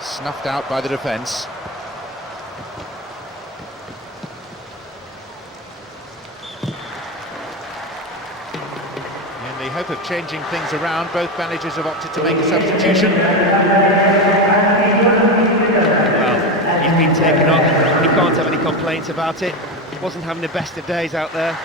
Snuffed out by the defence. In the hope of changing things around, both managers have opted to make a substitution. Well, he's been taken off. He can't have any complaints about it. Wasn't having the best of days out there.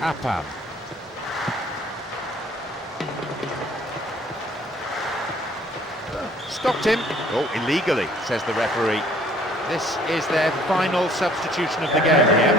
Apan. Stopped him. Oh, illegally, says the referee. This is their final substitution of the game here.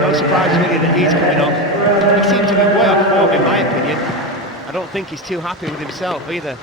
No surprise really that he's coming off. He seems to be way off form in my opinion. I don't think he's too happy with himself either.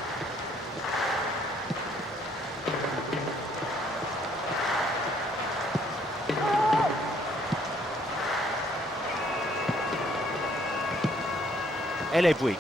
Elebuik.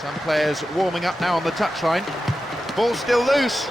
Some players warming up now on the touchline. Ball still loose.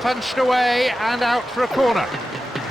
Punched away and out for a corner.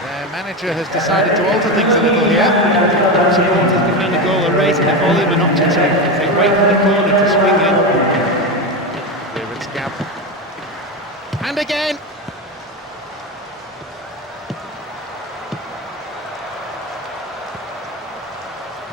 Their manager has decided to alter things a little here. Supporters behind the goal are raising the volume a notch or two as they wait for the corner to swing in. Here it's Gab. And again!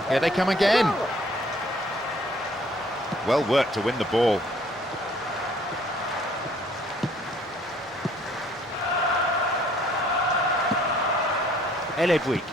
Here they come again. Well worked to win the ball. Elebuik.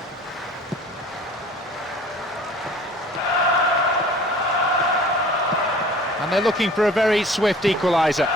And they're looking for a very swift equaliser.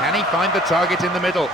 Can he find the target in the middle?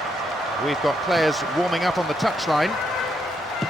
We've got players warming up on the touchline.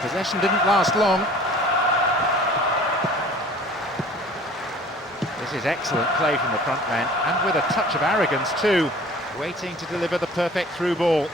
Possession didn't last long. This is excellent play from the front men, and with a touch of arrogance too, waiting to deliver the perfect through ball.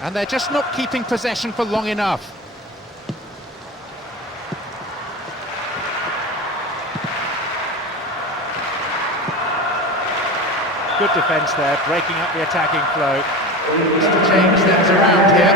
And they're just not keeping possession for long enough. Good defence there, breaking up the attacking flow. Just to change things around here.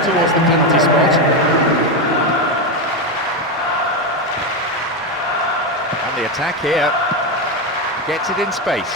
Towards the penalty spot. And the attack here gets it in space.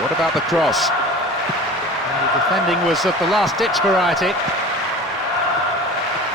What about the cross? And the defending was of the last-ditch variety.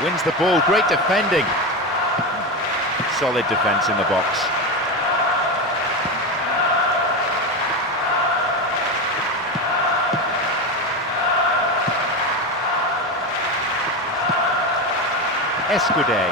Wins the ball, great defending. Solid defence in the box. Escudé.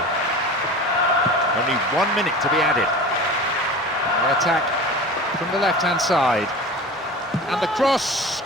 Only 1 minute to be added. The attack from the left-hand side. And the cross.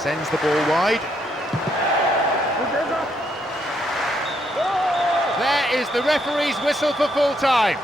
Sends the ball wide. There is the referee's whistle for full time.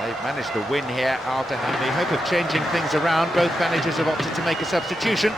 They've managed to win here after having the hope of changing things around. Both managers have opted to make a substitution.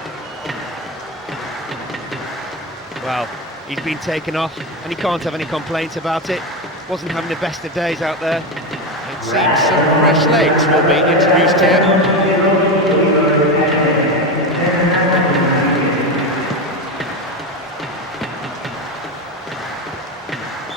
Well, he's been taken off and he can't have any complaints about it. Wasn't having the best of days out there. It seems some fresh legs will be introduced here.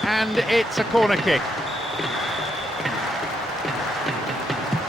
And it's a corner kick.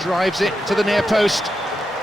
Drives it to the near post.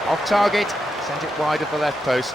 Off target, sent it wide of the left post.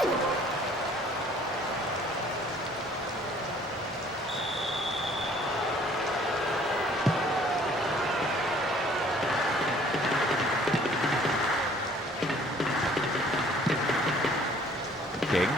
King.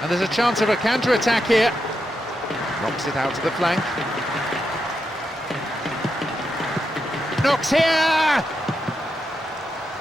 And there's a chance of a counter-attack here. Knocks it out to the flank. Knocks here!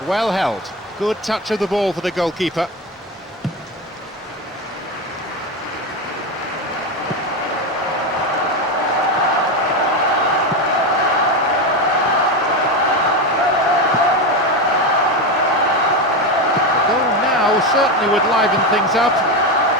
Well held. Good touch of the ball for the goalkeeper. The goal now certainly would liven things up,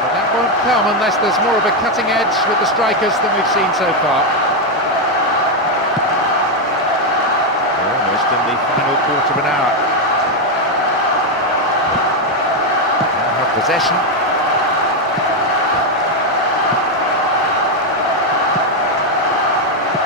but that won't come unless there's more of a cutting edge with the strikers than we've seen so far. In the final quarter of an hour. Now have possession.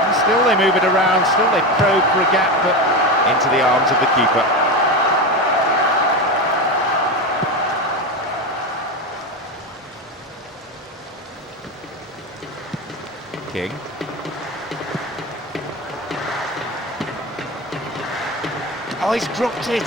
And still they move it around, still they probe for a gap, but into the arms of the keeper. King. Oh, he's dropped it.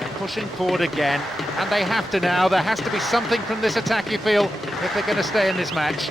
They're pushing forward again, and they have to now. There has to be something from this attack, you feel, if they're going to stay in this match.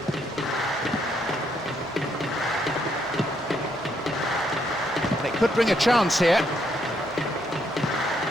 They could bring a chance here.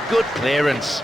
Good clearance.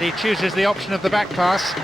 And he chooses the option of the back pass.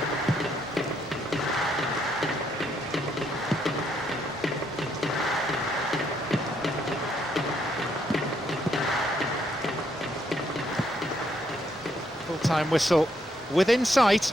Full-time whistle within sight.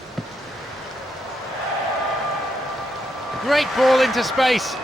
Great ball into space.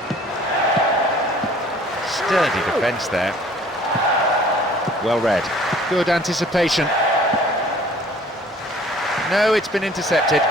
Sturdy defence there. Well read. Good anticipation. No, it's been intercepted.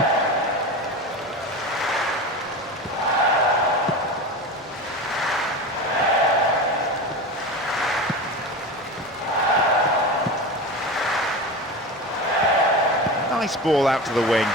Nice ball out to the wing.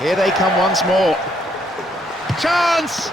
Here they come once more. Chance!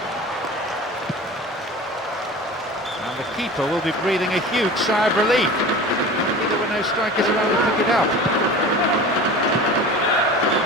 And the keeper will be breathing a huge sigh of relief. Maybe there were no strikers around to pick it up.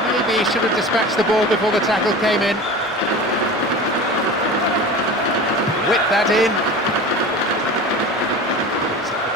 Maybe he should have dispatched the ball before the tackle came in. Whip that in.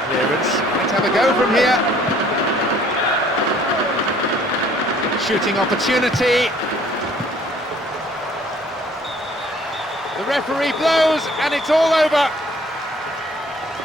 Clearance. Might have a go from here. Shooting opportunity. The referee blows and it's all over.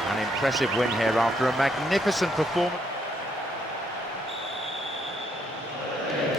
An impressive win here after a magnificent performance.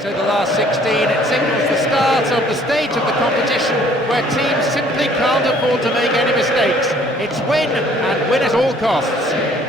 So the last 16, it signals the start of the stage of the competition where teams simply can't afford to make any mistakes. It's win and win at all costs. Here,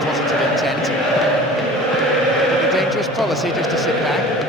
positive intent. A dangerous policy just to sit back.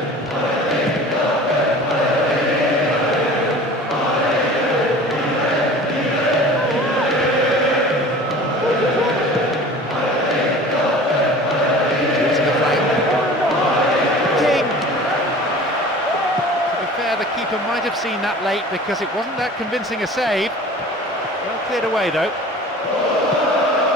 Might have seen that late because it wasn't that convincing a save. Well cleared away though.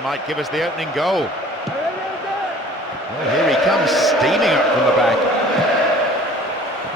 possession might give us the opening goal. Well, here he comes, steaming up from the back.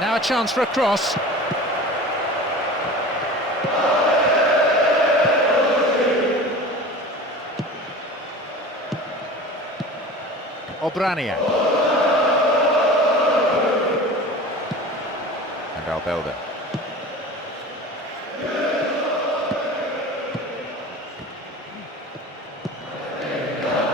Now a chance for a cross. Obrania. And Albelda.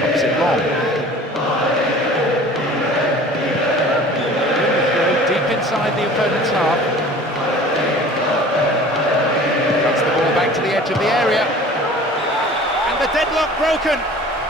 Pops it long. Deep inside the opponent's half. Cuts the ball back to the edge of the area. And the deadlock broken.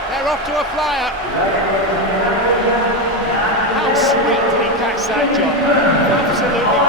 They're off to a flyer. How sweet did he catch that, John? Absolutely.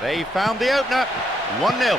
They found the opener. 1-0.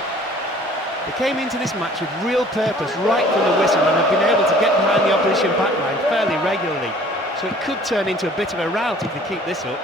They came into this match with real purpose right from the whistle and have been able to get behind the opposition backline fairly regularly. So it could turn into a bit of a rout if they keep this up.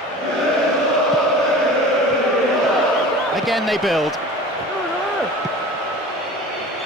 Again they build.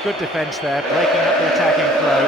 Good defence there, breaking up the attacking flow.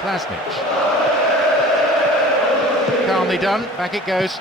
Klasnic. Calmly done, back it goes.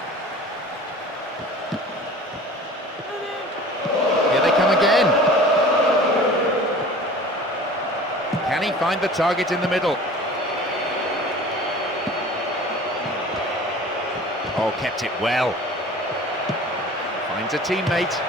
Here they come again. Can he find the target in the middle? Oh, kept it well. Finds a teammate.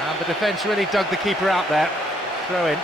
And the defence really dug the keeper out there. Throw in.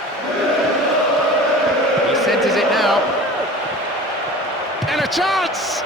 He centres it now. And a chance!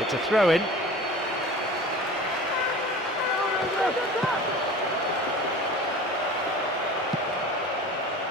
It's a throw in.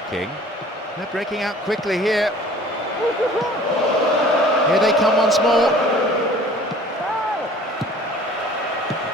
King. They're breaking out quickly here. Here they come once more.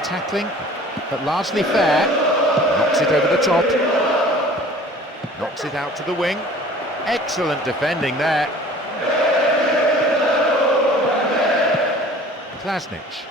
Tackling, but largely fair. Knocks it over the top. Knocks it out to the wing. Excellent defending there. Klasnic.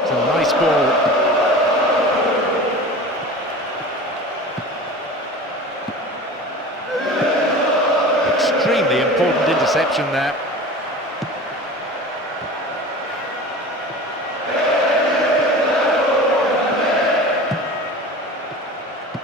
It's a nice ball. Extremely important interception there.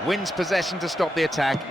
Wins possession to stop the attack.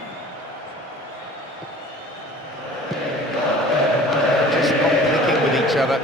Just not clicking with each other.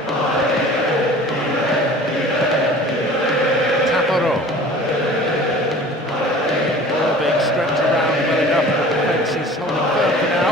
Ball being stretched around well enough, but the defence is holding firm for now.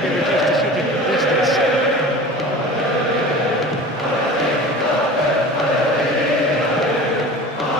Maybe reduced to shooting from distance.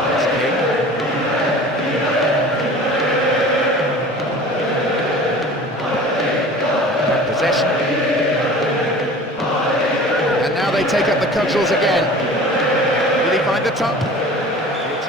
That's King. Back possession. And now they take up the cudgels again. Will he find the top?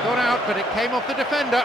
Gone out, but it came off the defender.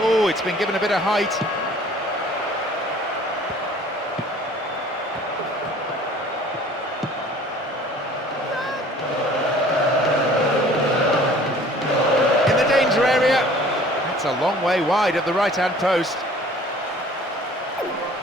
Oh, it's been given a bit of height. In the danger area. That's a long way wide of the right-hand post.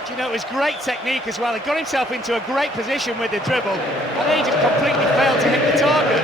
Do you know, it was great technique as well. He got himself into a great position with the dribble, and then he just completely failed to hit the target.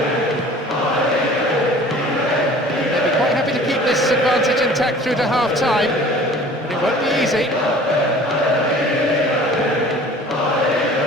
They'll be quite happy to keep this advantage intact through to half-time, but it won't be easy.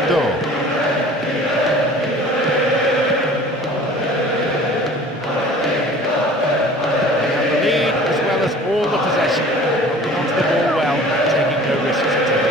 Door. They have the lead as well as all the possession. Holding onto the ball well and taking no risks at all.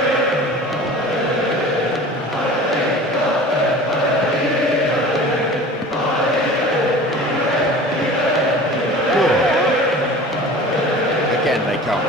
They come.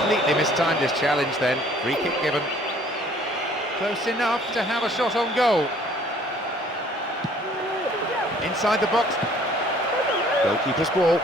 Completely mistimed his challenge then. Free kick given. Close enough to have a shot on goal. Inside the box. Goalkeeper's ball.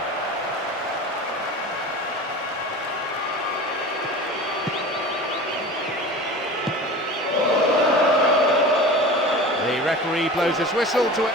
The referee blows his whistle to it.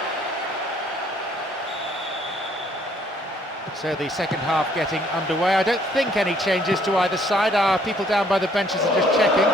So the second half getting underway. I don't think any changes to either side. Our people down by the benches are just checking.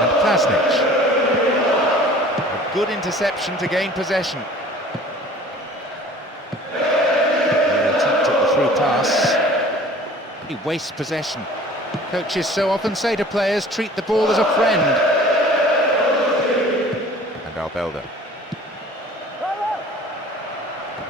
And Klasnic. A good interception to gain possession. The attempt at the through pass. He wastes possession. Coaches so often say to players, treat the ball as a friend. Belder.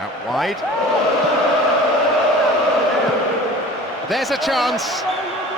Out wide. There's a chance.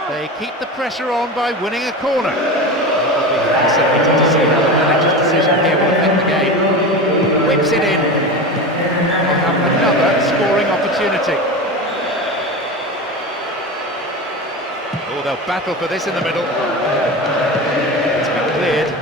They keep the pressure on by winning a corner. It will be fascinating to see how the manager's decision here will affect the game. Whips it in. They'll have another scoring opportunity. Oh, they'll battle for this in the middle. It's been cleared.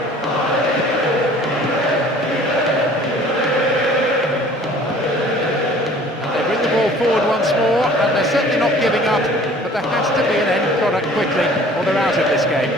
Forward once more, and they're certainly not giving up, but there has to be an end product quickly, or they're out of this game.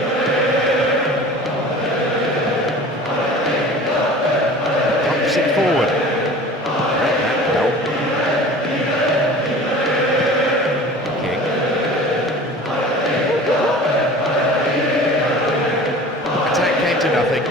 Pumps it forward. King. Attack came to nothing.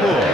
Poor.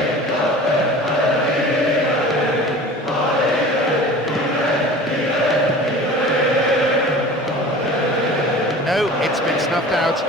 It's been snuffed out.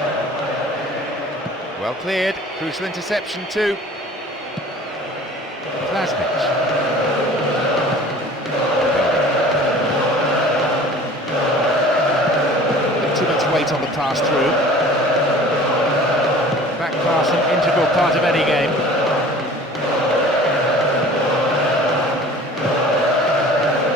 Well cleared. Crucial interception too. Klasnic. Too much weight on the pass through. Back pass an integral part of any game.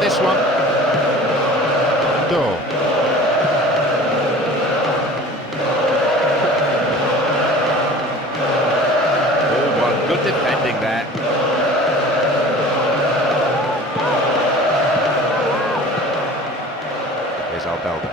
This one. Door. Oh, well, good defending there. Here's Albelda.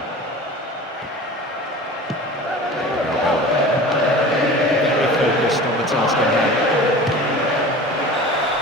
Very focused on the task in hand.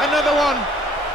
Another one!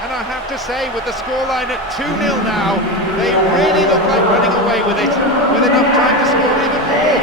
And I have to say, with the scoreline at 2-0 now, they really look like running away with it, with enough time to score even more.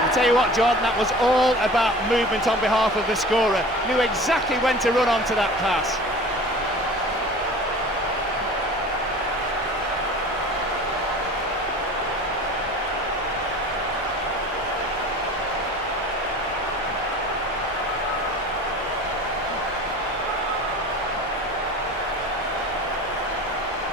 I'll tell you what, John, that was all about movement on behalf of the scorer. Knew exactly when to run onto that pass.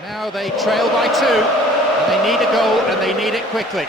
Now they trail by 2, and they need a goal, and they need it quickly.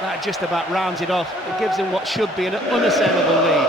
That just about rounds it off. It gives them what should be an unassailable lead.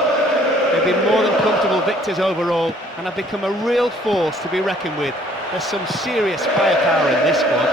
They've been more than comfortable victors overall, and have become a real force to be reckoned with. There's some serious firepower in this squad.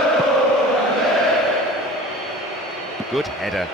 Good header.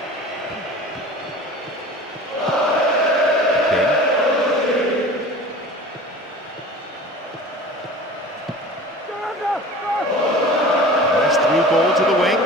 Ball to the wing.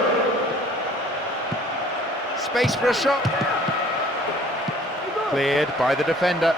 Space for a shot. Cleared by the defender.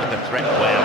With the threat well.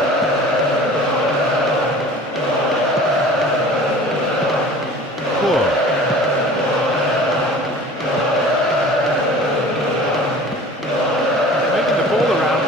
Poor.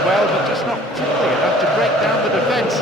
Well, but just not quickly enough to break down the defence.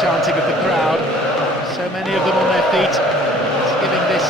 chanting of the crowd. So many of them on their feet. It's giving this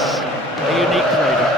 a unique flavour.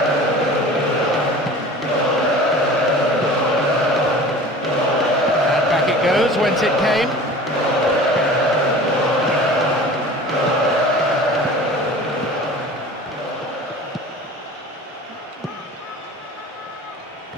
And back it goes, whence it came.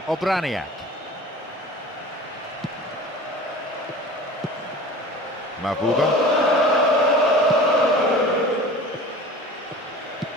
Obraniak. Mabuba.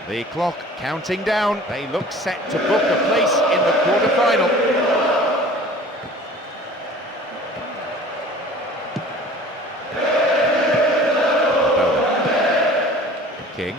The clock counting down. They look set to book a place in the quarter-final. King.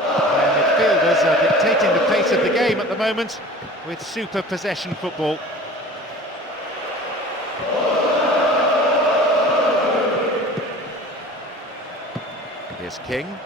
Their midfielders are dictating the pace of the game at the moment with super possession football. Here's King.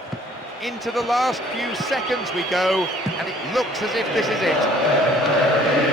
Into the last few seconds we go, and it looks as if this is it.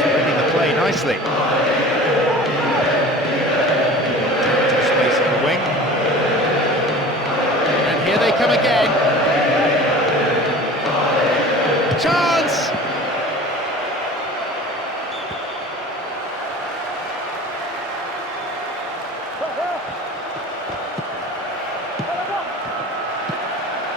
Spreading the play nicely. Space on the wing. And here they come again. Chance!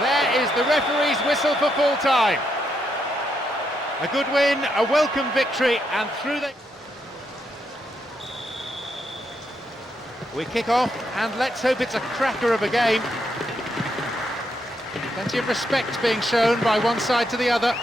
There is the referee's whistle for full time. A good win, a welcome victory, and through the... We kick off, and let's hope it's a cracker of a game. Plenty of respect being shown by one side to the other.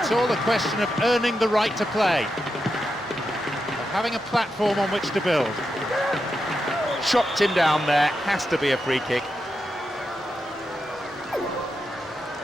It's all a question of earning the right to play, of having a platform on which to build. Chopped him down there, has to be a free kick.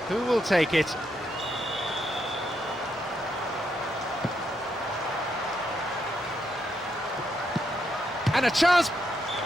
Who will take it? And a chance!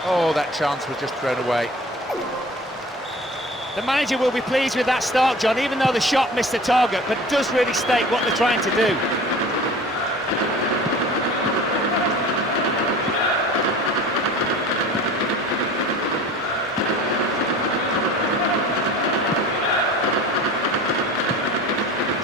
Oh, that chance was just thrown away. The manager will be pleased with that start, John, even though the shot missed the target, but does really state what they're trying to do.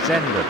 Zenden.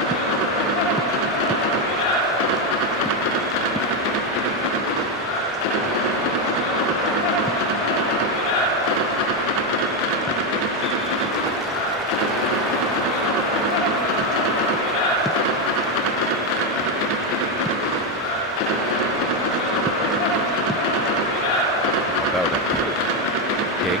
King.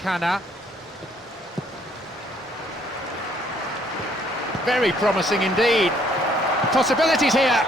Kana. Very promising indeed. Possibilities here.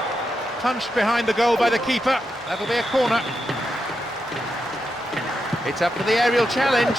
Punched behind the goal by the keeper. That'll be a corner. It's up for the aerial challenge.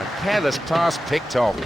A careless pass picked off.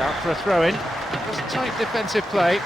Out for a throw-in. That was tight defensive play.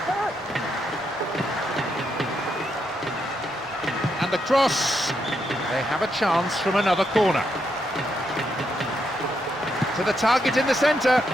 And the cross. They have a chance from another corner. To the target in the centre.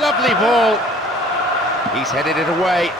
Lovely ball. He's headed it away.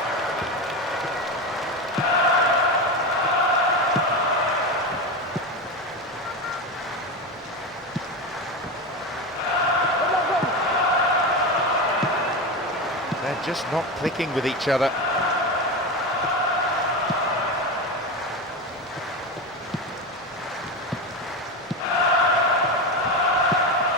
They're just not clicking with each other.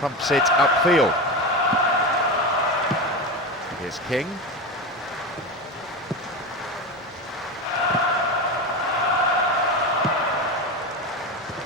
Pumps it upfield. Here's King.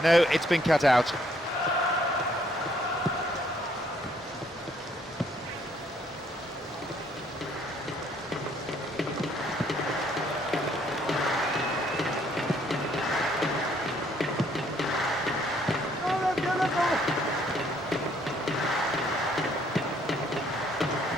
No, it's been cut out.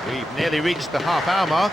We've nearly reached the half-hour mark.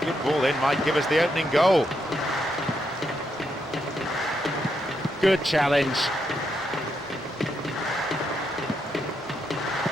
A good ball in might give us the opening goal. Good challenge.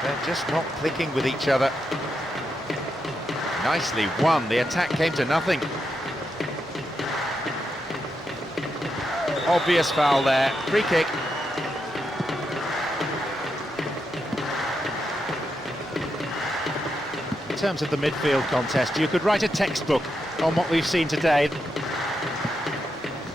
They're just not clicking with each other. Nicely won. The attack came to nothing. Obvious foul there. Free kick. In terms of the midfield contest, you could write a textbook on what we've seen today.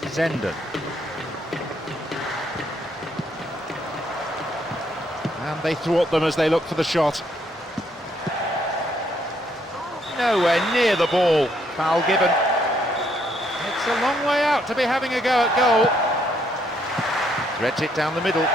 Zenden. And they thwart them as they look for the shot. Nowhere near the ball. Foul given. It's a long way out to be having a go at goal. Threads it down the middle.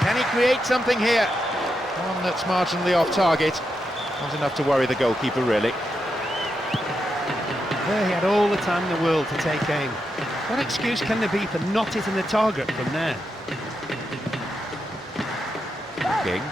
Can he create something here? One that's marginally off target. Not enough to worry the goalkeeper, really. There he had all the time in the world to take aim. What excuse can there be for not hitting the target from there? King.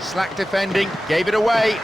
Slack defending, gave it away.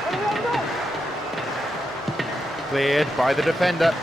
Cleared by the defender.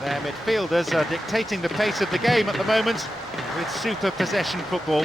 Their midfielders are dictating the pace of the game at the moment with super possession football.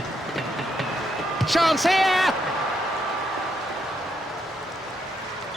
Chance here!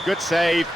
Good save.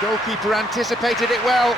Goalkeeper anticipated it well.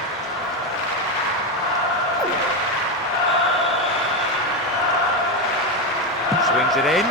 Swings it in.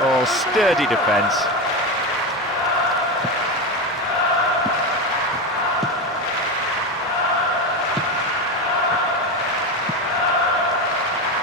Oh, sturdy defence.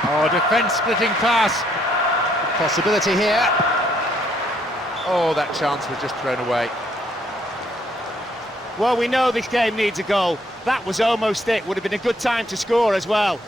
Oh, defence splitting pass. Possibility here. Oh, that chance was just thrown away. Well, we know this game needs a goal. That was almost it. Would have been a good time to score as well.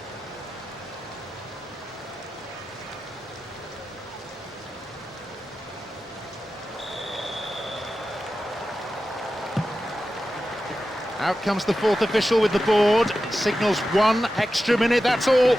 Out comes the fourth official with the board. Signals 1 extra minute, that's all.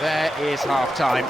There is half-time.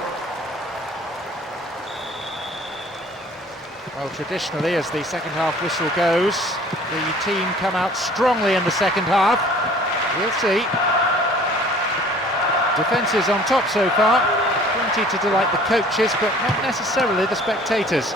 Well, traditionally, as the second half whistle goes, the team come out strongly in the second half. We'll see. Defence is on top so far. Plenty to delight the coaches, but not necessarily the spectators.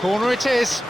Corner it is.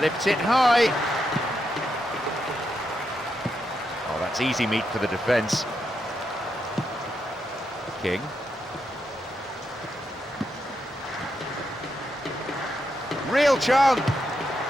Lifts it high. Oh, that's easy meat for the defence. King. Real chance.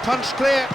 Punch clear.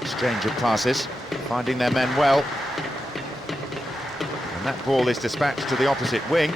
Exchange of passes, finding their men well. And that ball is dispatched to the opposite wing.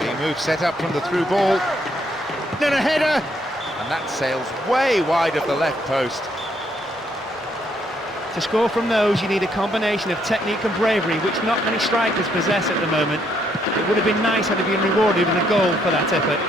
The move set up from the through ball. Then a header! And that sails way wide of the left post. To score from those, you need a combination of technique and bravery, which not many strikers possess at the moment. It would have been nice had he been rewarded with a goal for that effort.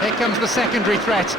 Here comes the secondary threat.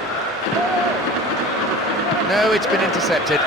No, it's been intercepted.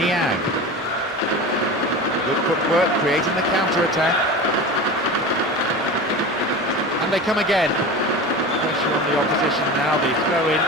Niang. Good footwork, creating the counter-attack. And they come again. Pressure on the opposition now, they throw in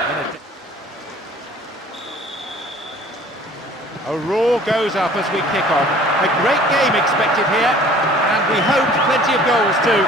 a roar goes up as we kick off. A great game expected here, and we hope plenty of goals too.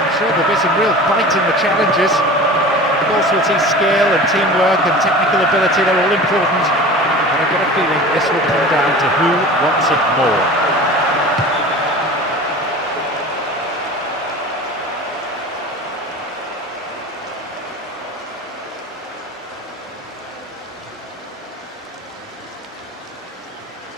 I'm sure there'll be some real bite in the challenges. Of course we'll see skill and teamwork and technical ability, they're all important. But I've got a feeling this will come down to who wants it more.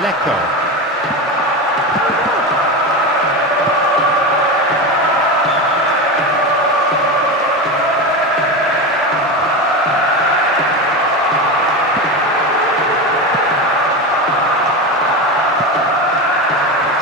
Lecco.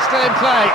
Still in play.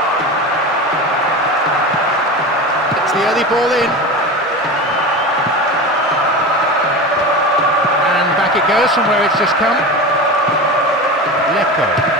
It's the early ball in. And back it goes from where it's just come. Lecco.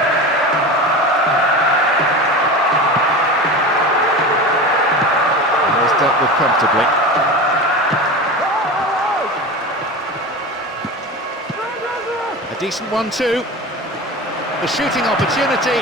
Dealt with comfortably. A decent one too. The shooting opportunity.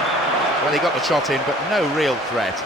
Well, he got the shot in, but no real threat.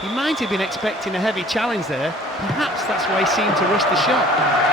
He might have been expecting a heavy challenge there. Perhaps that's why he seemed to rush the shot.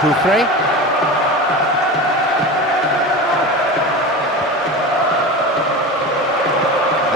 Coufret.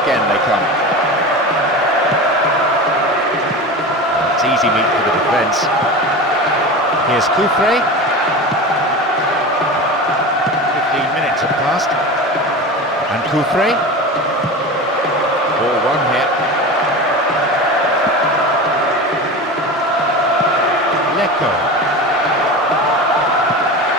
Again they come. It's easy meat for the defence. Here's Coufret. 15 minutes have passed. And Coufret. Ball one here. Lecco.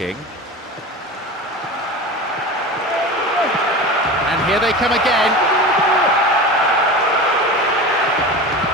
King. And here they come again.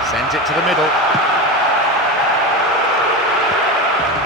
Sends it to the middle.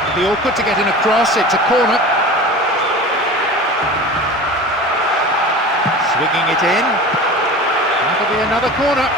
It'll be awkward to get in across, it's a corner. Swinging it in. That'll be another corner.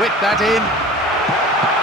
Whip that in.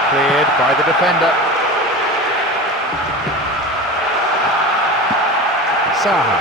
Cleared by the defender. Saha.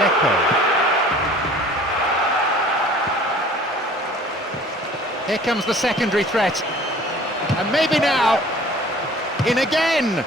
Lecco. Here comes the secondary threat. And maybe now. In again.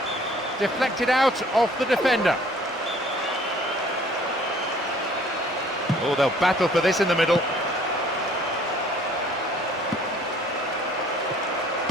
Deflected out off the defender. Oh, they'll battle for this in the middle.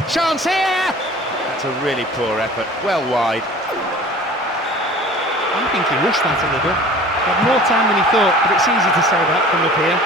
Chance here! That's a really poor effort, well wide. I think he rushed that a little. Had more time than he thought, but it's easy to say that from up here.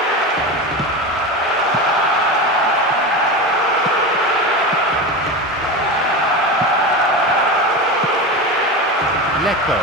Lecco.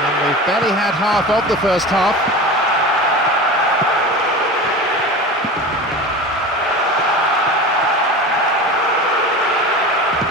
And we've barely had half of the first half.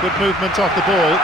Good movement off the ball.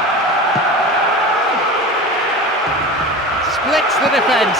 Splits the defence.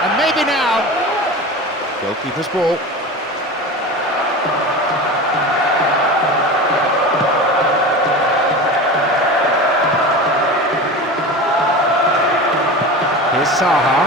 And maybe now. Goalkeeper's ball. Here's Saha.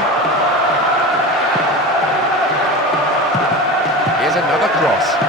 Here's another cross.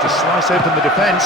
to slice open the defence.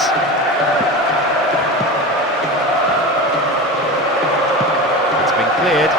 It's been cleared.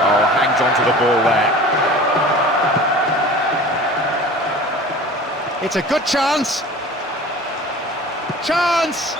Oh, hangs onto the ball there. It's a good chance. Chance!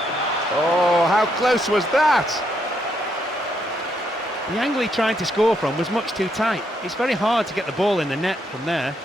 Oh, how close was that? The angle he tried to score from was much too tight. It's very hard to get the ball in the net from there.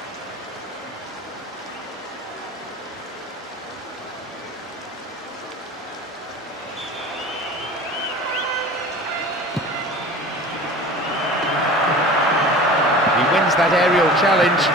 He wins that aerial challenge.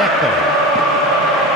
Lecco.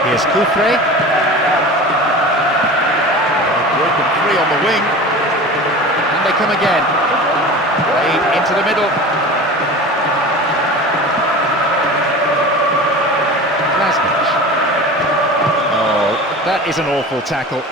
Here's Coufre. Broken free on the wing. And they come again. Played into the middle. Plasnic. Oh, that is an awful tackle.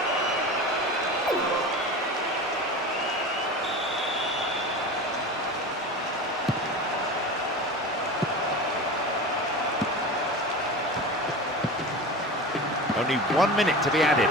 Only 1 minute to be added.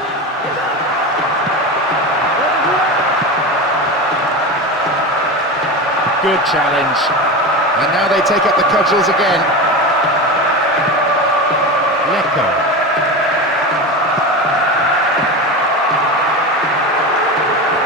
Good challenge. And now they take up the cudgels again. Lecco.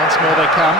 Once more they come.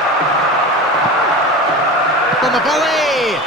On the volley!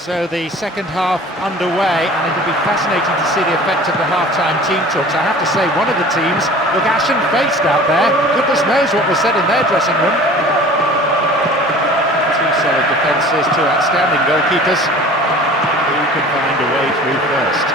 So the second half underway, and it'll be fascinating to see the effect of the half-time team talks. I have to say, one of the teams look ashen-faced out there. Goodness knows what was said in their dressing room. Two solid defences, two outstanding goalkeepers. Who can find a way through first?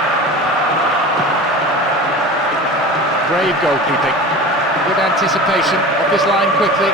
Brave goalkeeping. Good anticipation, off his line quickly.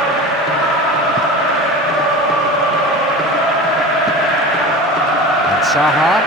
Saha.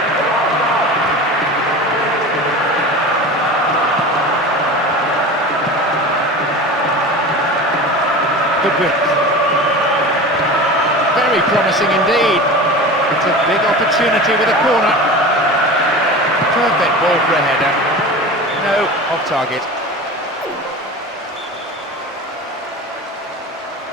Good width. Very promising indeed. It's a big opportunity with a corner. Perfect ball for a header. No, off target.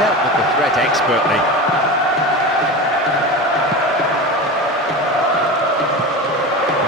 Dealt with the threat expertly.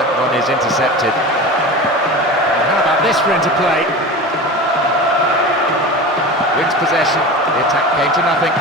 That one is intercepted. And how about this for interplay? Wins possession. The attack came to nothing.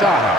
Saha.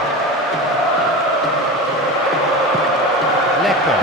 Lecco.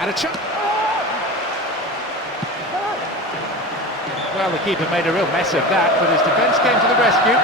And a chance. Well, the keeper made a real mess of that, but his defence came to the rescue.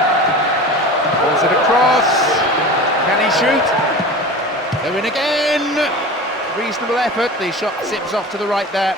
Pulls it across. Can he shoot? They're in again. Reasonable effort. The shot zips off to the right there.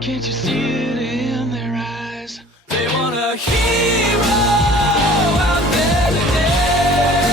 Can't you see it in their eyes? They want a hero out there today.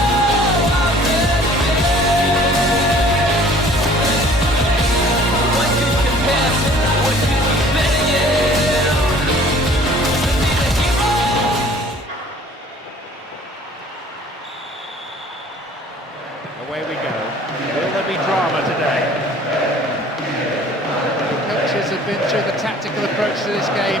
approach to this game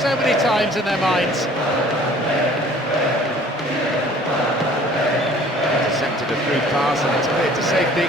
so many times in their minds. Intercepted a through pass and it's cleared to safety.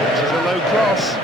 Which is a low cross.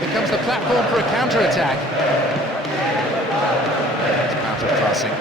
Becomes the platform for a counter-attack. It's out of passing.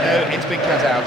No, it's been cut out.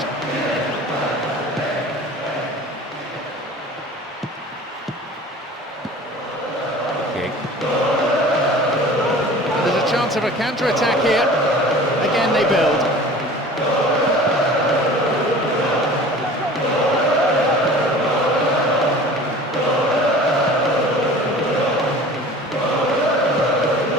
Kick. And there's a chance of a counter-attack here. Again they build.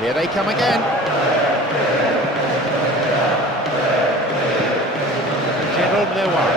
Here they come again. Jérôme Leroy.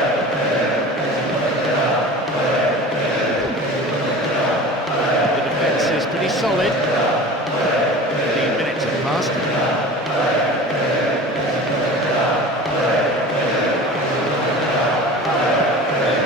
The defence is pretty solid. 15 minutes have passed.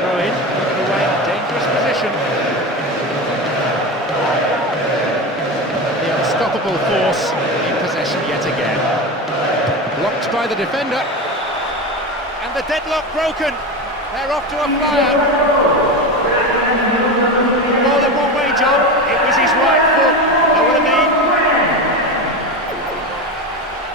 Throw in, taken away in a dangerous position. Unstoppable force in possession yet again. Blocked by the defender. And the deadlock broken. They're off to a flyer. More than one way, John. It was his right foot. Know what I mean?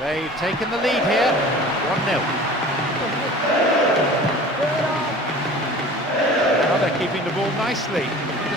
They've taken the lead here. 1-0. Now they're keeping the ball nicely.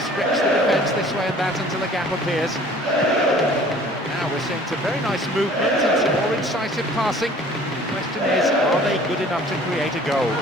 Stretch the defence this way and that until a gap appears. Now we're seeing some very nice movement and some more incisive passing. The question is, are they good enough to create a goal?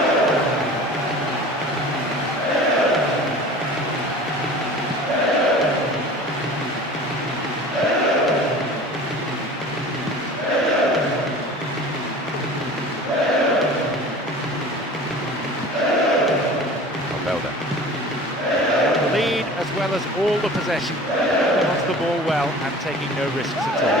As well as all the possession, wants the ball well and taking no risks at all.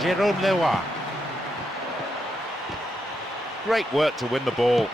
Jérôme Leroy. Great work to win the ball.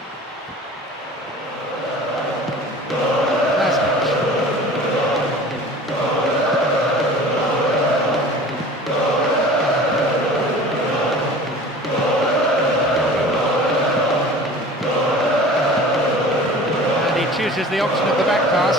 Chooses the option of the back pass.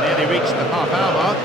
Nearly reached the half-hour mark.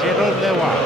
Jérôme Leroy.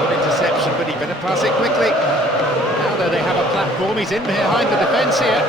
Good interception, but he better pass it quickly. Now though they have a platform, he's in behind the defence here.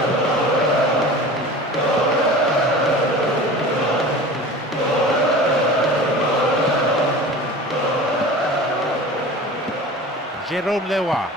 Jérôme Leroy.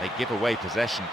They give away possession.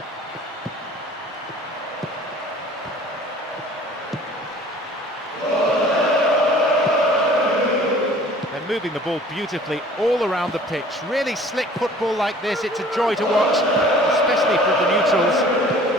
They're moving the ball beautifully all around the pitch. Really slick football like this, it's a joy to watch, especially for the neutrals.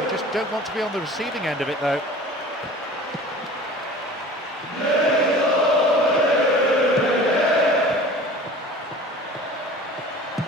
They just don't want to be on the receiving end of it though.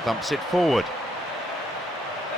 Thumps it forward.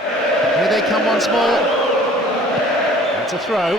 Here they come once more. That's a throw.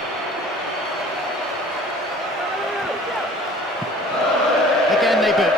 Again they build.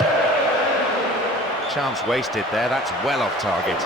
Chance wasted there, that's well off target.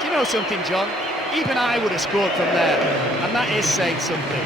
Do you know something, John? Even I would have scored from there, and that is saying something.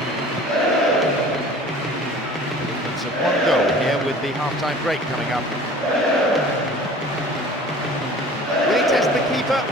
Difference of one goal here with the half-time break coming up. Will he test the keeper?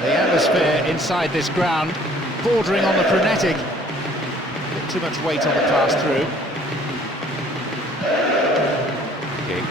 The atmosphere inside this ground, bordering on the frenetic. Bit too much weight on the pass through. Kick.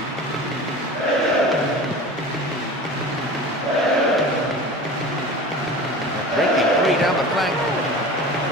Breaking free down the flank.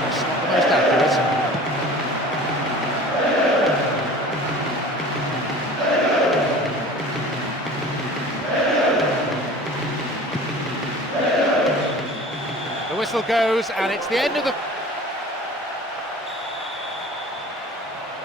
That's not the most accurate. The whistle goes, and it's the end of the...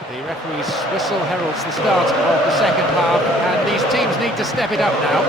The referee's whistle heralds the start of the second half, and these teams need to step it up now.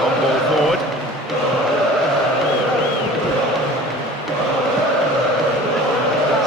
Long ball forward.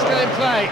Still in play.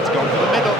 It's gone for the middle.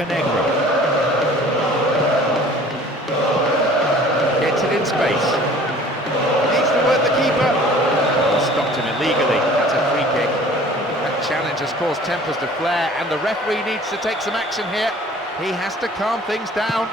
Negro gets it in space. Needs to work the keeper. Oh, stopped him illegally. That's a free kick. That challenge has caused tempers to flare, and the referee needs to take some action here. He has to calm things down.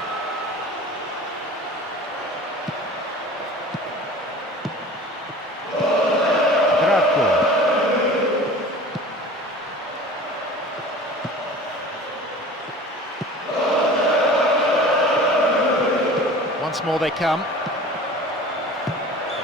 Once more they come.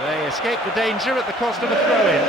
They escape the danger at the cost of a throw-in.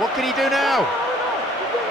What can he do now?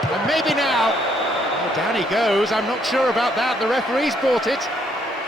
And maybe now. Oh, down he goes. I'm not sure about that. The referee's bought it.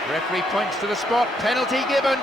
The referee points to the spot. Penalty given.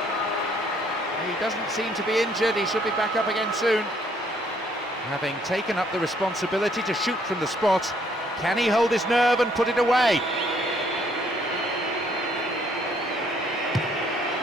He doesn't seem to be injured. He should be back up again soon. Having taken up the responsibility to shoot from the spot, can he hold his nerve and put it away?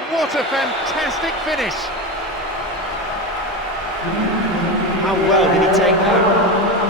What a fantastic finish! How well did he take that?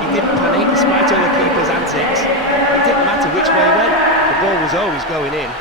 He didn't panic despite all the keeper's antics. It didn't matter which way he went, the ball was always going in.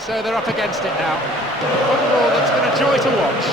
So they're up against it now. Football that's been a joy to watch,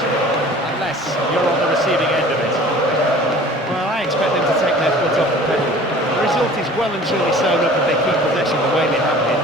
unless you're on the receiving end of it. Well, I expect them to take their foot off the pedal. The result is well and truly sewn up if they keep possession the way they have been.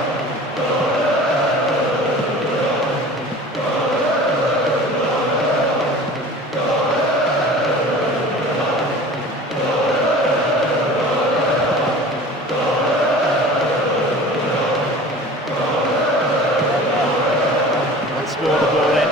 Score the ball in.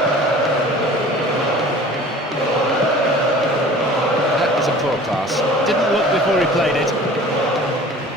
That was a poor pass. Didn't look before he played it.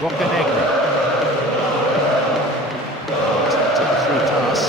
Bocanegra. Took a through pass.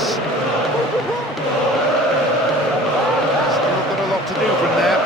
Still got a lot to do from there.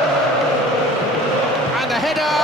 And the header!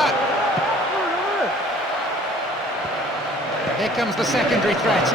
Here comes the secondary threat.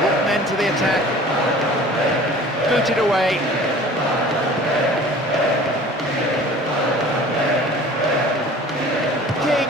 Brought men to the attack. Booted away. King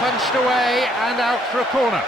punched away and out for a corner.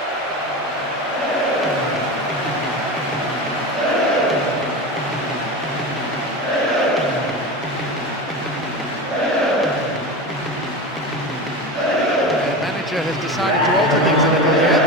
The manager has decided to alter things a little here.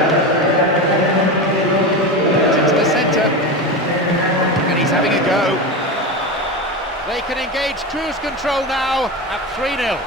Into the centre. Having a go. They can engage cruise control now at 3-0.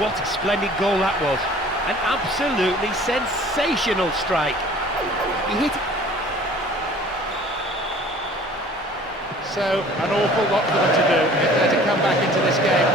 What a splendid goal that was. An absolutely sensational strike. He hit it. So, an awful lot for them to do if they're to come back into this game.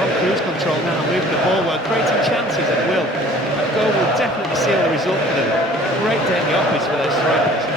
On cruise control now, moving the ball well, creating chances at will. That goal will definitely seal the result for them. Great day in the office for their strikers.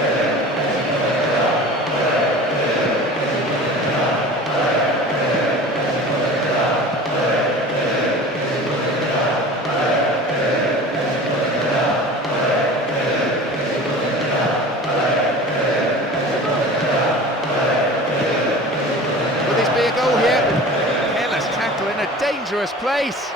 In a dangerous place.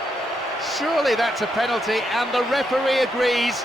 Surely that's a penalty, and the referee agrees.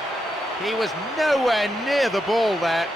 He was nowhere near the ball there.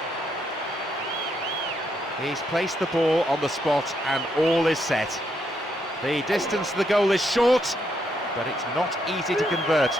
He's placed the ball on the spot and all is set. The distance to the goal is short, but it's not easy to convert.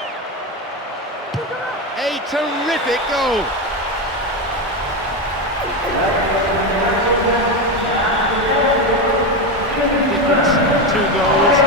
A terrific goal! Difference, 2 goals.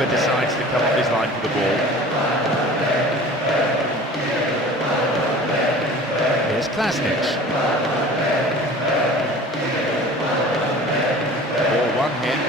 Decides to come off his line for the ball. Here's Klasnic. Ball 1 here.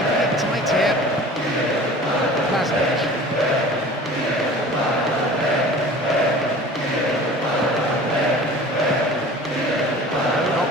Keeping it tight here. Klasnic.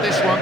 This one.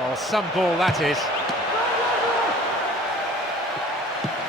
Oh, some ball that is.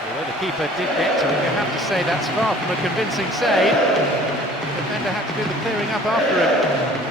Although the keeper did get to it, you have to say that's far from a convincing save. The defender had to do the clearing up after him.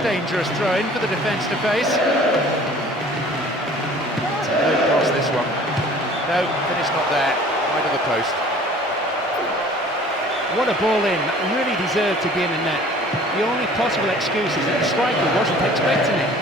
Dangerous throw-in for the defence to face. It's a low cross, this one. No, finish not there. Wide of the post. What a ball in. That really deserved to be in the net. The only possible excuse is that the striker wasn't expecting it.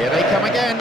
Here they come again.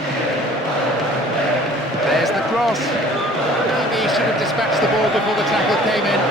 There's the cross. Maybe he should have dispatched the ball before the tackle came in.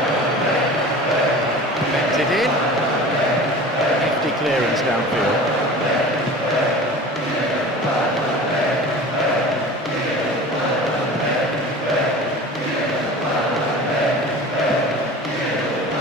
Bent it in. Hefty clearance downfield.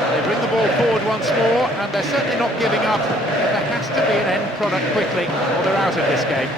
They bring the ball forward once more, and they're certainly not giving up. But there has to be an end product quickly, or they're out of this game.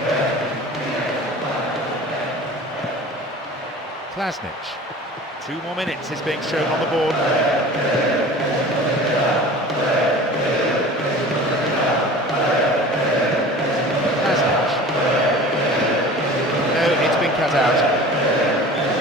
Klasnic. 2 more minutes is being shown on the board. Cut out.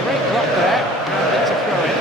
Great block there, and it's a throw-in.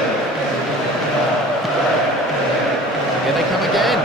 Here they come again.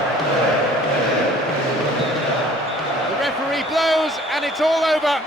The referee blows, and it's all over.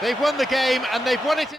They've won the game, and they've won it.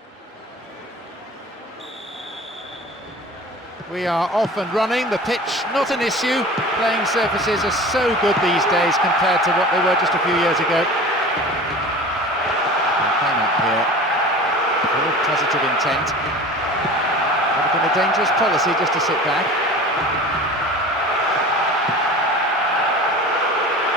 We are off and running. The pitch, not an issue. Playing surfaces are so good these days compared to what they were just a few years ago. Here, full of positive intent. Would have been a dangerous policy just to sit back.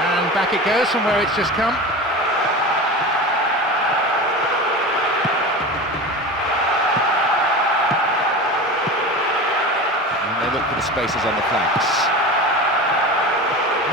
And back it goes from where it's just come. Look for the spaces on the flanks.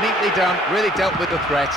Neatly done, really dealt with the threat.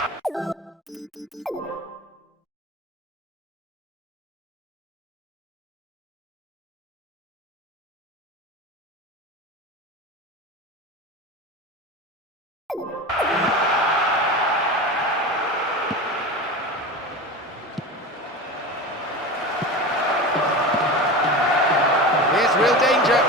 There's real danger.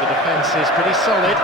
The defence is pretty solid.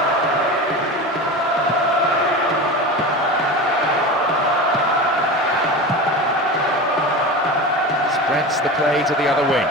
Spreads the play to the other wing.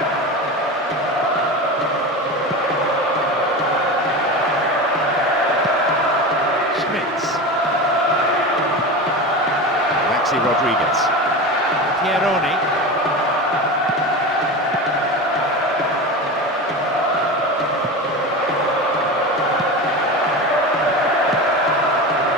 Rodriguez. Pieroni.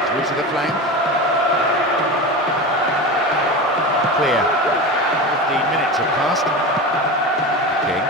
Through to the flank. Clear. 15 minutes have passed. King.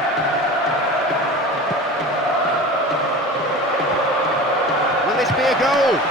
Will this be a goal?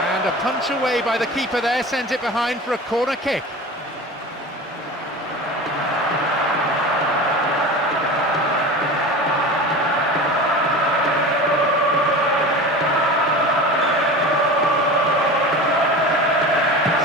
And a punch away by the keeper there sends it behind for a corner kick.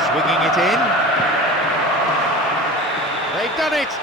Swinging it in. They've done it!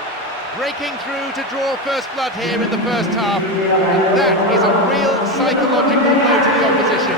Breaking through to draw first blood here in the first half. And that is a real psychological blow to the opposition.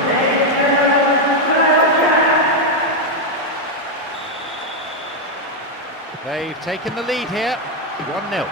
They've taken the lead here, 1-0.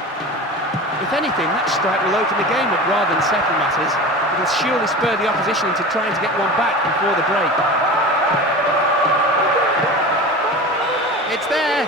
If anything, that strike will open the game up rather than settle matters. It'll surely spur the opposition into trying to get one back before the break. It's there!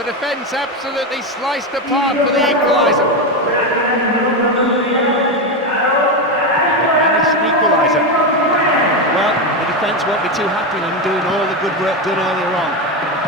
The defence absolutely sliced apart for the equaliser. Managed an equaliser. Well, the defence won't be too happy in undoing all the good work done earlier on.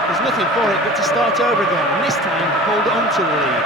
There's nothing for it but to start over again, and this time hold on to the lead.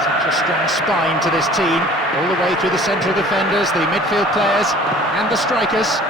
Such a strong spine to this team, all the way through the central defenders, the midfield players and the strikers.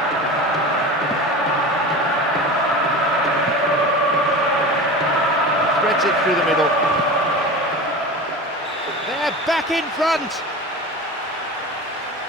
Threads it through the middle. They're back in front!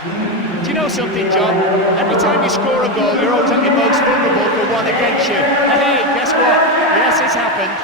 Do you know something, John? Every time you score a goal, you're always at your most vulnerable for one against you. Hey, guess what? Yes, it's happened.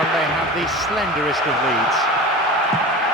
They have the slenderest of leads.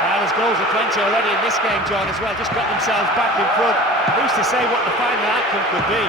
Well, there's goals aplenty already in this game, John, as well. Just got themselves back in front. Who's to say what the final outcome could be?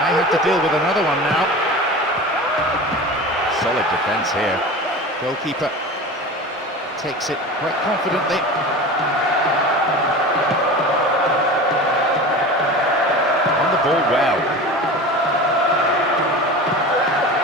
May have to deal with another one now. Solid defence here. Goalkeeper takes it quite confidently. Ball well.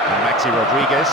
And Rodriguez.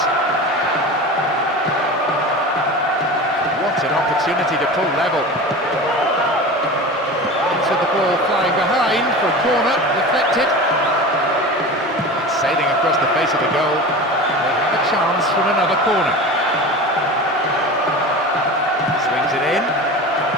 What an opportunity to pull level. Into the ball flying behind for a corner, deflected. It's sailing across the face of the goal. They have a chance from another corner. Swings it in.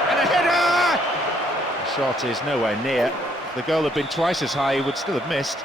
And a header! The shot is nowhere near. If the goal had been twice as high, he would still have missed. 30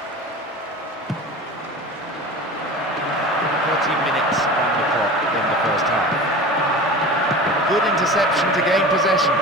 minutes on the clock in the first half. A good interception to gain possession.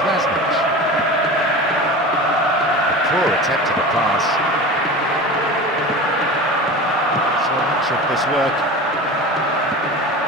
Krasnic. A poor attempt at a pass. So much of this work,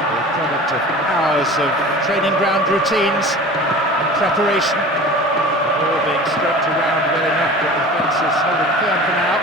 the product of hours of training ground routines and preparation. The ball being stroked around well enough, but the defence is holding firm for now.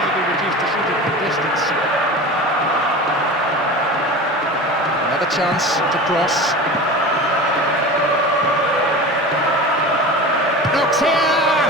Maybe reduced to shooting from distance. Another chance to cross. Knocks here!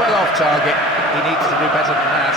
Well off target. He needs to do better than that.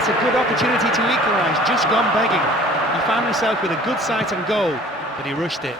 It's a good opportunity to equalise, just gone begging. He found himself with a good sight on goal, but he rushed it.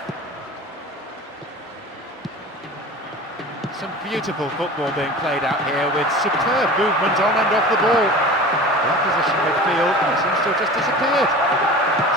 Some beautiful football being played out here with superb movement on and off the ball. The opposition midfield seems to have just disappeared.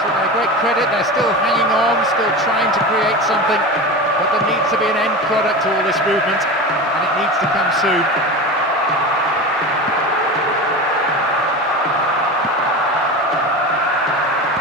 So they're great credit, they're still hanging on, still trying to create something, but there needs to be an end product to all this movement, and it needs to come soon.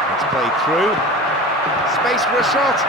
It's played through. Space for a shot.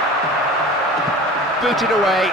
Booted away.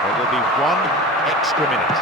There will be 1 extra minute.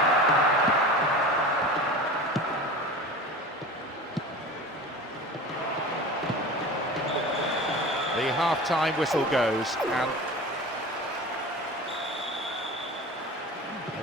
The half-time whistle goes, and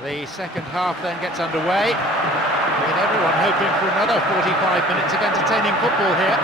the second half then gets underway, with everyone hoping for another 45 minutes of entertaining football here.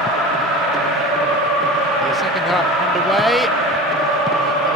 The second half underway,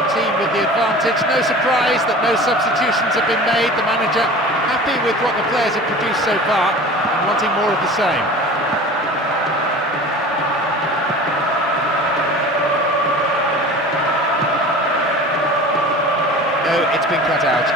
the team with the advantage. No surprise that no substitutions have been made. The manager happy with what the players have produced so far and wanting more of the same. No, it's been cut out.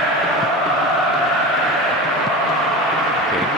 King.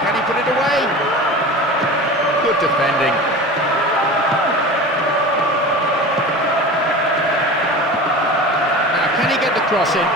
Can he put it away? Good defending. Now, can he get the cross in?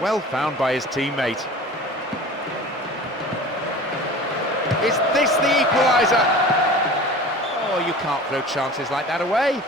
Well found by his teammate. Is this the equaliser? Oh, you can't throw chances like that away.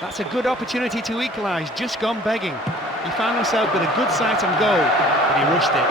That's a good opportunity to equalise, just gone begging. He found himself with a good sight on goal, but he rushed it.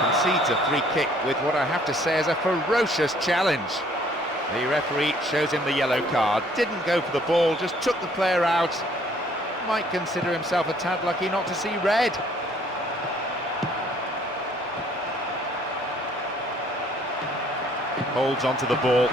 Concedes a free kick with what I have to say is a ferocious challenge. The referee shows him the yellow card. Didn't go for the ball, just took the player out. Might consider himself a tad lucky not to see red. Holds onto the ball.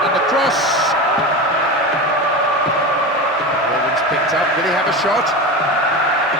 And the cross. Ball's picked up. Will he have a shot?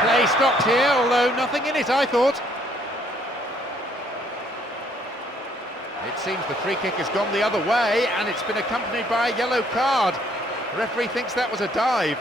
Play stopped here, although nothing in it, I thought. It seems the free kick has gone the other way, and it's been accompanied by a yellow card. The referee thinks that was a dive.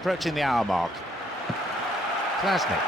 Approaching the hour mark. Klasnic.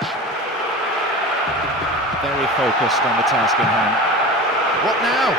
Very focused on the task in hand. What now?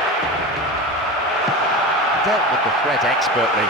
Dealt with the threat expertly.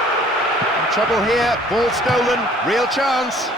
In trouble here, ball stolen, real chance.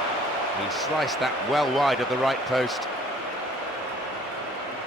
He sliced that well wide of the right post.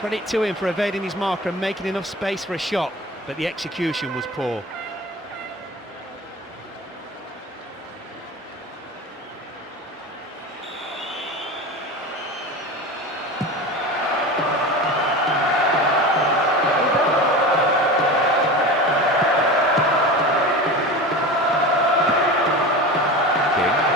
Credit to him for evading his marker and making enough space for a shot, but the execution was poor.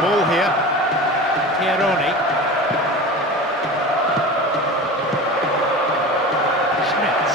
Ball here. Pieroni. Schmitz.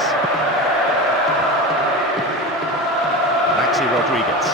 Maxi Rodriguez.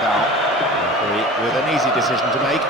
Foul. Referee with an easy decision to make.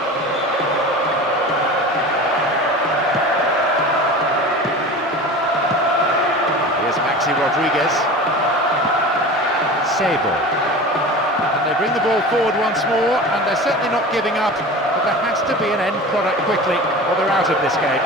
Here's Maxi Rodriguez. Sable. And they bring the ball forward once more, and they're certainly not giving up, but there has to be an end product quickly, or they're out of this game.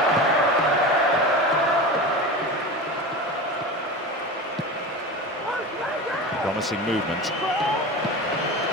Promising movement.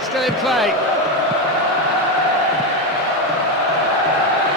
Still in play.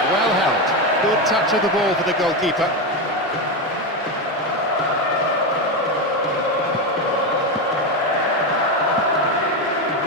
Well held. Good touch of the ball for the goalkeeper.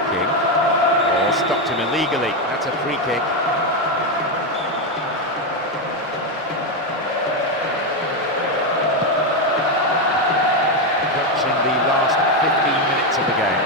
King. Oh, stopped him illegally. That's a free kick. Approaching the last 15 minutes of the game.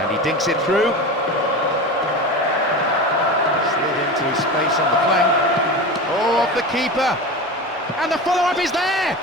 And he dinks it through. Space on the flank. Oh, off the keeper. And the follow-up is there!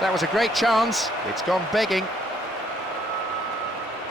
That was a great chance. It's gone begging.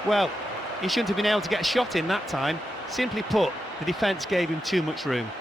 Well, he shouldn't have been able to get a shot in that time. Simply put, the defence gave him too much room.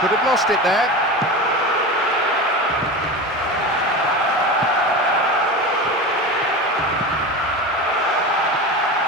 Could have lost it there.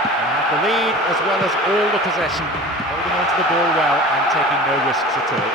And have the lead as well as all the possession, holding on to the ball well and taking no risks at all.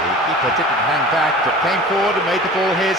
The keeper didn't hang back but came forward and made the ball his.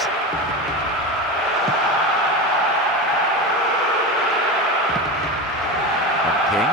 And King.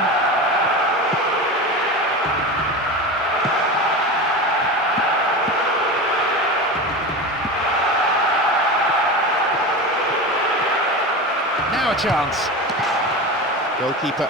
Now a chance. Goalkeeper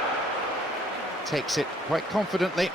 takes it quite confidently.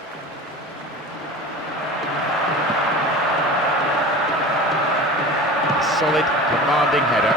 Solid, commanding header.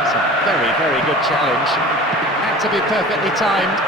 It's a very, very good challenge. Had to be perfectly timed.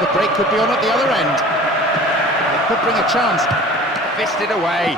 The break could be on at the other end. It could bring a chance. Fisted away.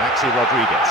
Maxi Rodriguez.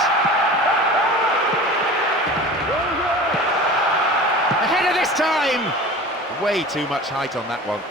Ahead of this time! Way too much height on that one.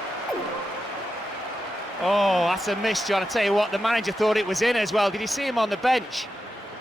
Oh, that's a miss, John. I tell you what, the manager thought it was in as well. Did you see him on the bench?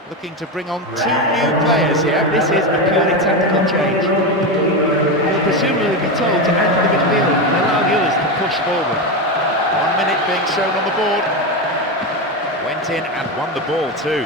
Looking to bring on two new players here. This is a purely tactical change. He'll presumably be told to enter the midfield and allow the others to push forward. 1 minute being shown on the board. Went in and won the ball too.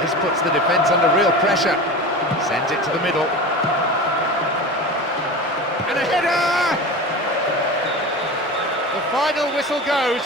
This puts the defence under real pressure. Sends it to the middle. And a header! The final whistle goes.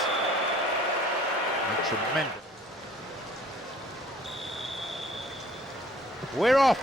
A tremendous. We're off.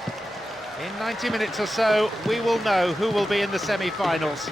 In 90 minutes or so, we will know who will be in the semi-finals.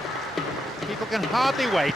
People can hardly wait.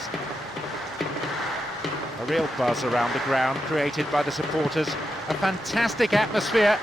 A real buzz around the ground created by the supporters. A fantastic atmosphere.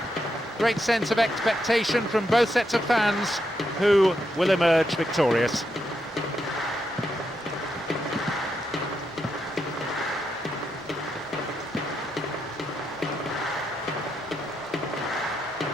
Great sense of expectation from both sets of fans who will emerge victorious.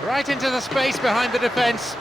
Right into the space behind the defence.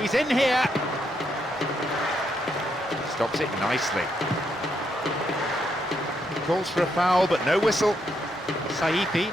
He's in here. Stops it nicely. He calls for a foul, but no whistle. Saifi.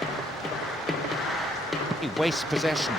He wastes possession.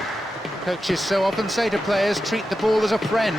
Coaches so often say to players, treat the ball as a friend.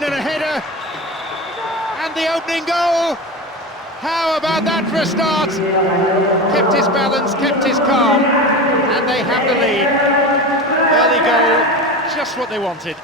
Then a header. And the opening goal. How about that for a start? Kept his balance, kept his calm, and they have the lead. Early goal, just what they wanted.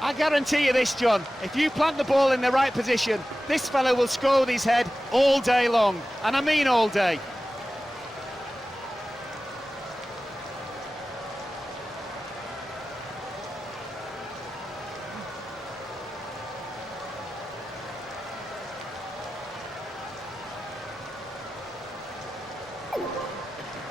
I guarantee you this, John, if you plant the ball in the right position, this fellow will score with his head all day long, and I mean all day.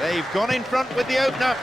They've gone in front with the opener.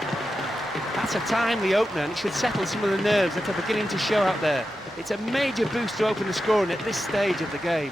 That's a timely opener, and it should settle some of the nerves that are beginning to show out there. It's a major boost to open the scoring at this stage of the game.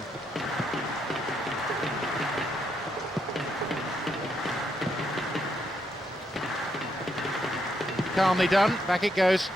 Calmly done, back it goes.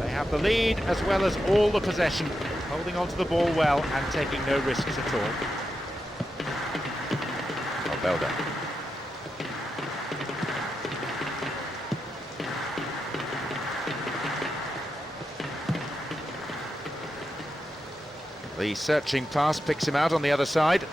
They have the lead as well as all the possession, holding onto the ball well and taking no risks at all. Belda. The searching pass picks him out on the other side.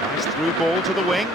Nice through ball to the wing.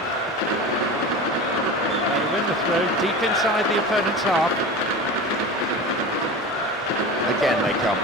They win the throw deep inside the opponent's half. Again they come.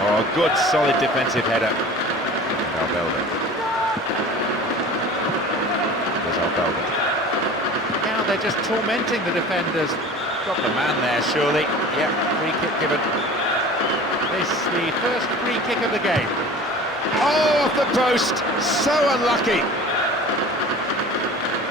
Oh, good solid defensive header. Belda. Now they're just tormenting the defenders. Got the man there, surely. Yep, free kick given. This the first free kick of the game. Oh, off the post! So unlucky!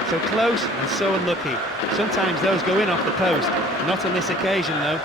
So close and so unlucky. Sometimes those go in off the post. Not on this occasion, though.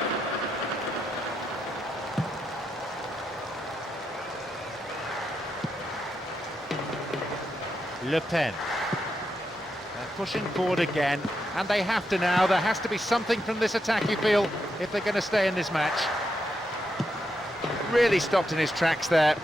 Le Pen. Pushing forward again, and they have to now. There has to be something from this attack, you feel, if they're going to stay in this match. Really stopped in his tracks there.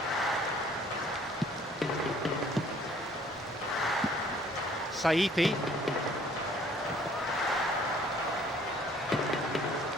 Saifi.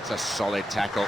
It's a solid tackle.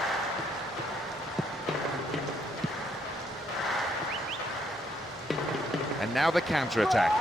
And now the counter-attack.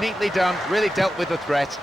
Neatly done, really dealt with the threat.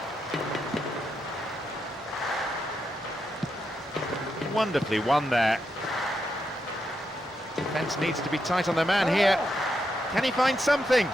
Wonderfully won there. Defence needs to be tight on their man here. Can he find something?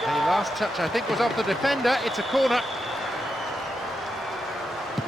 The last touch, I think, was off the defender. It's a corner.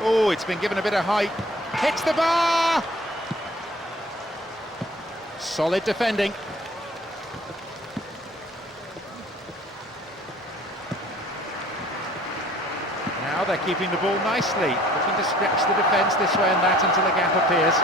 Oh, it's been given a bit of height. Hits the bar! Solid defending. Now they're keeping the ball nicely, looking to stretch the defence this way and that until a gap appears.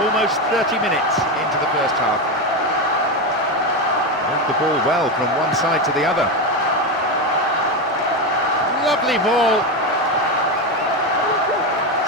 Almost 30 minutes into the first half. Moved the ball well from one side to the other. Lovely ball.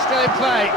Still in play.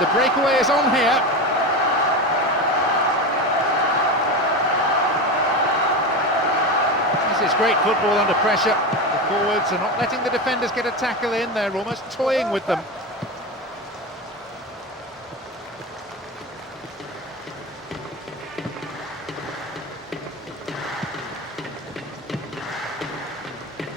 The breakaway is on here. This is great football under pressure. The forwards are not letting the defenders get a tackle in. They're almost toying with them.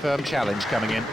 Firm challenge coming in.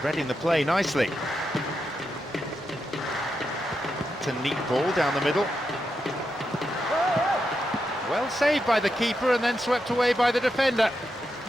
Spreading the play nicely. It's a neat ball down the middle. Well saved by the keeper and then swept away by the defender.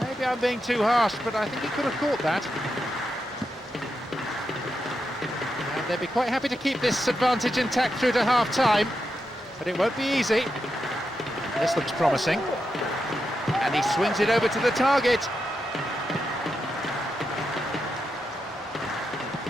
Maybe I'm being too harsh, but I think he could have caught that. And they'd be quite happy to keep this advantage intact through to half-time, but it won't be easy. This looks promising. And he swings it over to the target.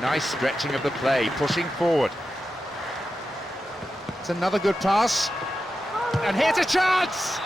Nice stretching of the play, pushing forward. It's another good pass. And here's a chance!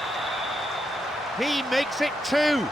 He makes it 2.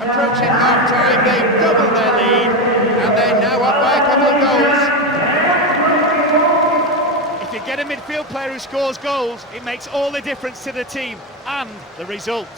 Approaching half-time, they've doubled their lead, and they're now up by a couple of goals. If you get a midfield player who scores goals, it makes all the difference to the team and the result.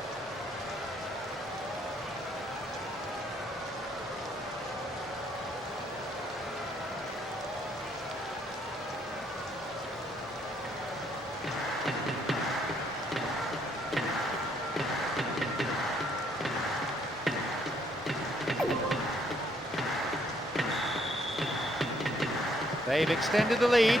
They've extended the lead,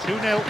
2-0.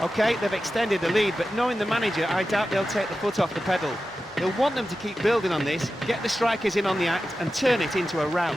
OK, they've extended the lead, but knowing the manager, I doubt they'll take the foot off the pedal. He'll want them to keep building on this, get the strikers in on the act and turn it into a rout.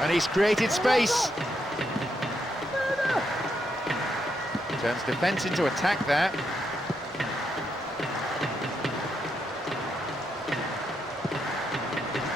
And he's created space. Turns defence into attack there.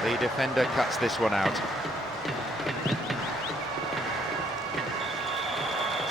The defender cuts this one out.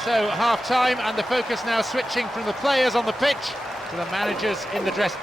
So half-time, and the focus now switching from the players on the pitch to the managers in the dress.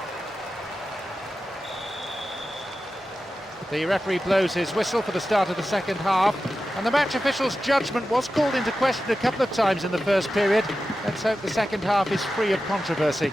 The referee blows his whistle for the start of the second half, and the match official's judgment was called into question a couple of times in the first period. Let's hope the second half is free of controversy.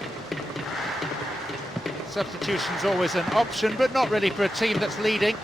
Substitution's always an option, but not really for a team that's leading.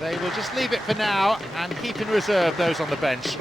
They will just leave it for now and keep in reserve those on the bench.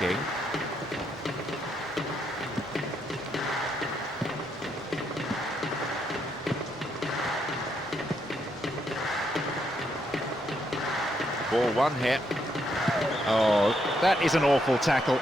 King. Ball one here. Oh, that is an awful tackle.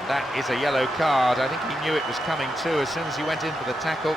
And that is a yellow card. I think he knew it was coming too as soon as he went in for the tackle.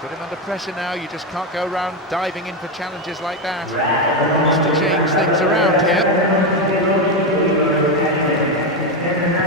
Put him under pressure now, you just can't go around diving in for challenges like that. Wants to change things around here.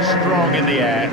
Strong in the air.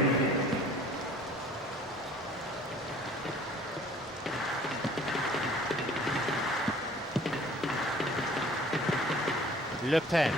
Le Pen.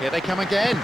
Here they come again.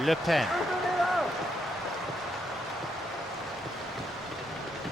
Le Pen.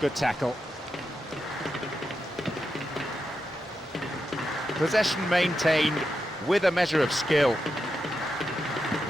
Good tackle. Possession maintained with a measure of skill.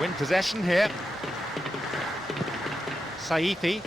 Win possession here. Saifi.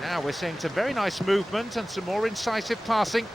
Now we're seeing some very nice movement and some more incisive passing.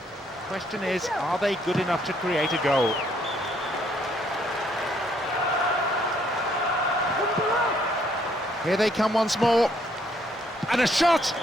Question is, are they good enough to create a goal? Here they come once more. And a shot!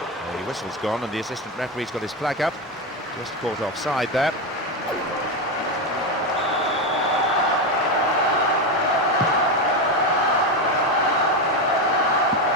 Well, the whistle's gone and the assistant referee's got his flag up. Just caught offside there.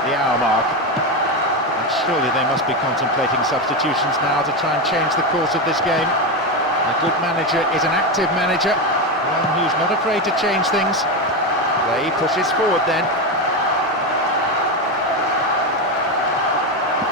The hour mark. And surely they must be contemplating substitutions now to try and change the course of this game. A good manager is an active manager, one who's not afraid to change things. Play pushes forward then.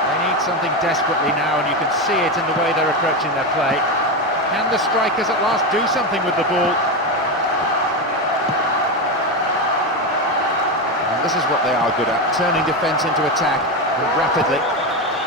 They need something desperately now, and you can see it in the way they're approaching their play. Can the strikers at last do something with the ball? And this is what they are good at, turning defence into attack rapidly.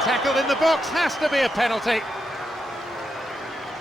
Tackled in the box, has to be a penalty.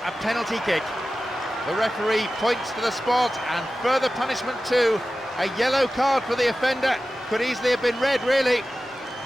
A penalty kick. The referee points to the spot, and further punishment too. A yellow card for the offender. Could easily have been red, really.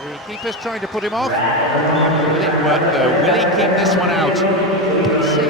The keeper's trying to put him off. Will it work though? Will he keep this one out? Let's see.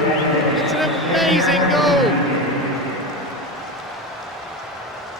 It's an amazing goal.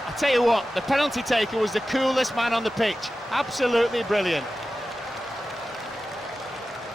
I tell you what, the penalty taker was the coolest man on the pitch. Absolutely brilliant.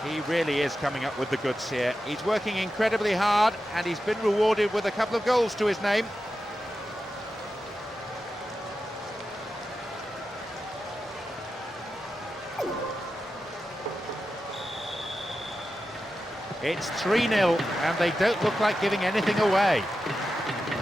He really is coming up with the goods here. He's working incredibly hard, and he's been rewarded with a couple of goals to his name. It's 3-0, and they don't look like giving anything away.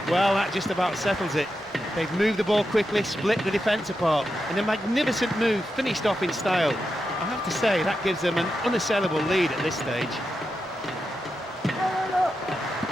Well, that just about settles it. They've moved the ball quickly, split the defence apart. In a magnificent move, finished off in style. I have to say, that gives them an unassailable lead at this stage.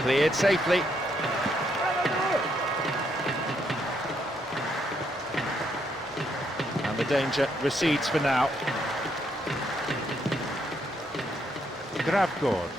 Cleared safely. And the danger recedes for now. Gravgård.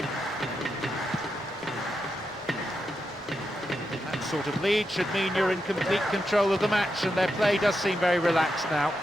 That's sort of lead should mean you're in complete control of the match, and their play does seem very relaxed now.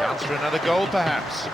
Chance for another goal, perhaps.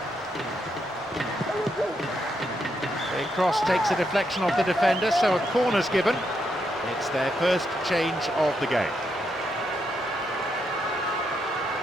The cross takes a deflection off the defender, so a corner's given. It's their first change of the game.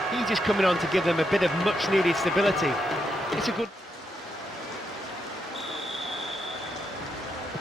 He's just coming on to give them a bit of much-needed stability. It's a good...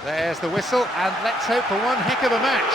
There's the whistle, and let's hope for one heck of a match.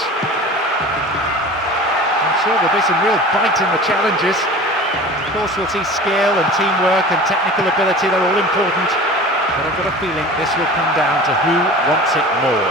I'm sure there'll be some real bite in the challenges. Of course, we'll see skill and teamwork and technical ability, they're all important. But I've got a feeling this will come down to who wants it more.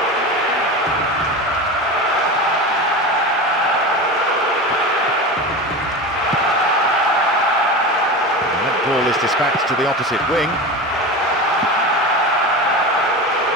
And that ball is dispatched to the opposite wing.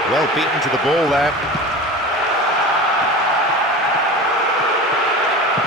Well beaten to the ball there.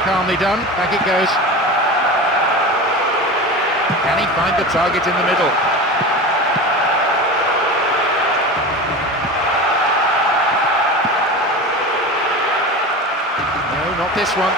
Calmly done, back it goes. Can he find the target in the middle? No, not this one.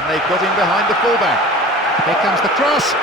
And they've got him behind the fullback. Here comes the cross.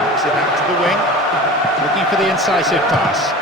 Knocks it out to the wing. Looking for the incisive pass.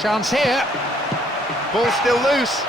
Chance here. Ball still loose.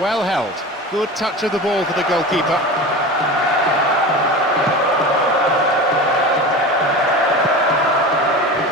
Well held. Good touch of the ball for the goalkeeper.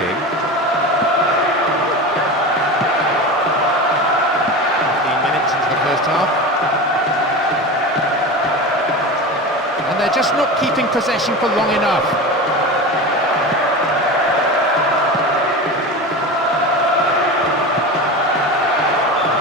King. 15 minutes into the first half. And they're just not keeping possession for long enough.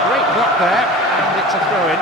Great block there, and it's a throw-in.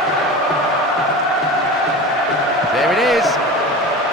There it is.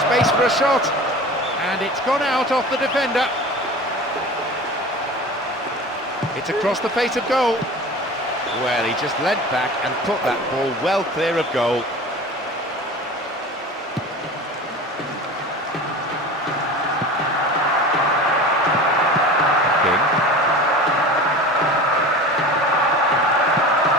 Space for a shot, and it's gone out off the defender. It's across the face of goal. Well, he just leant back and put that ball well clear of goal. King.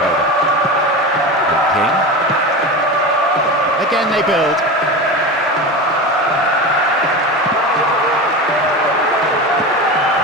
Boda. And King. Again they build.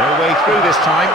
No way through this time.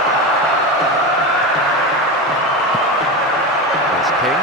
There's King.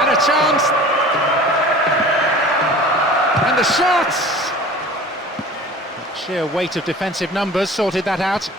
And a chance. And the shots. Sheer weight of defensive numbers sorted that out.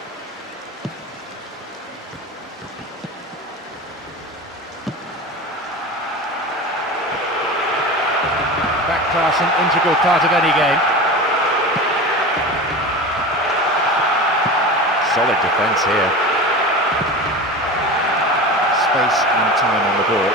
Back pass an integral part of any game. Solid defence here. Space and time on the ball.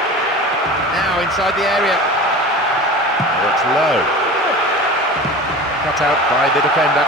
Now inside the area. Oh, it's low. Cut out by the defender.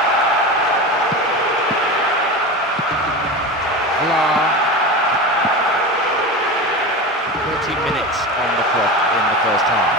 Vla. 30 minutes on the clock in the first half.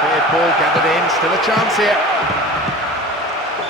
Cleared ball gathered in, still a chance here.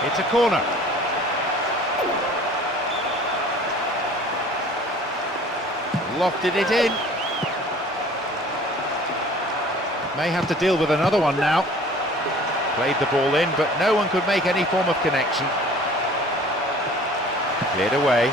It's a corner. Lofted it in. May have to deal with another one now. Played the ball in, but no one could make any form of connection. Cleared away.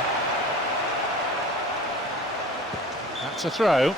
That's a throw.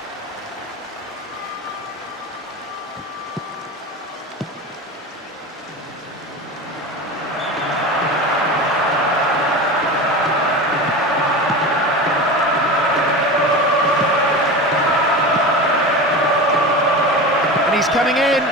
And he's coming in.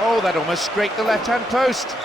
Oh, that almost scraped the left-hand post.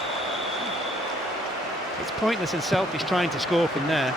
It's pointless and selfish trying to score from there.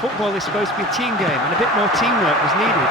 Football is supposed to be a team game, and a bit more teamwork was needed.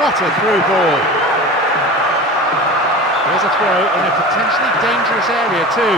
What a through ball. Here's a throw in a potentially dangerous area too.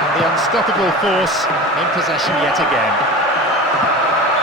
And the unstoppable force in possession yet again.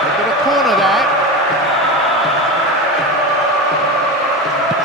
They've got a corner there.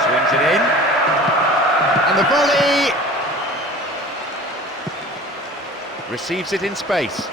Swings it in. And the volley! Receives it in space.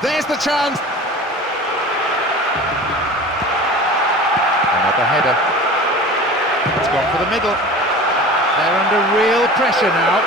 There's the chance! Another header. It's gone for the middle. They're under real pressure now.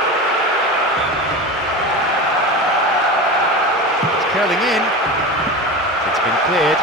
It's curling in. It's been cleared.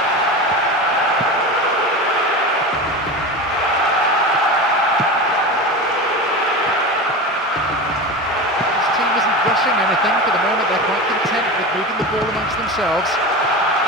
This team isn't rushing anything for the moment. They're quite content with moving the ball amongst themselves.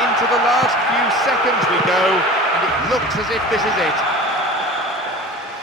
Into the last few seconds we go, and it looks as if this is it.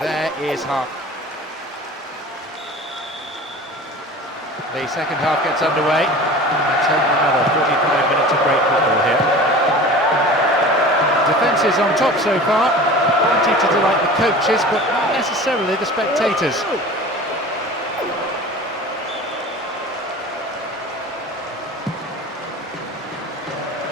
There is half. The second half gets underway. Let's hope another 45 minutes of great football here. Defence is on top so far. Wanting to delight the coaches, but not necessarily the spectators.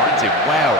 Finds it well.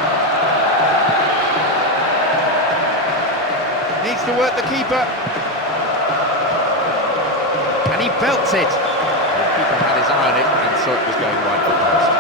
Needs to work the keeper. And he belts it. The keeper had his eye on it and saw it was going wide for the post.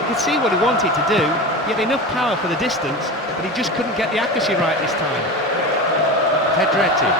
You could see what he wanted to do. He had enough power for the distance, but he just couldn't get the accuracy right this time. Pedretti.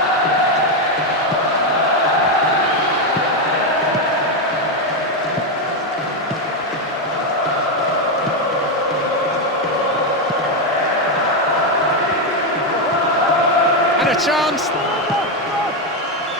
And a chance!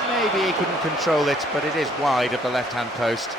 Maybe he couldn't control it, but it is wide of the left-hand post.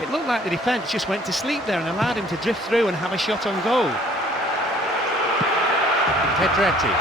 It looked like the defence just went to sleep there and allowed him to drift through and have a shot on goal. Pedretti.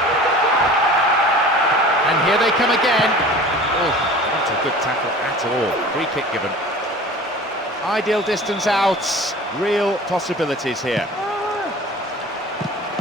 And here they come again. Oh, not a good tackle at all. Free kick given. Ideal distance out. Real possibilities here.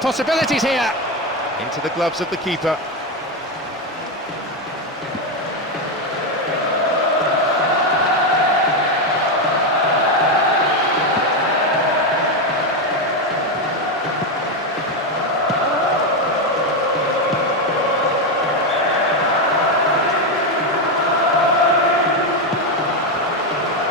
Possibilities here. Into the gloves of the keeper.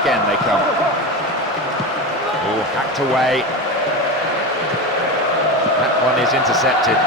Again they come. Oh, hacked away. That one is intercepted.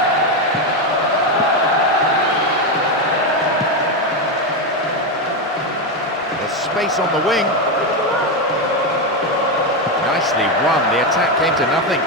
There's space on the wing. Nicely won. The attack came to nothing.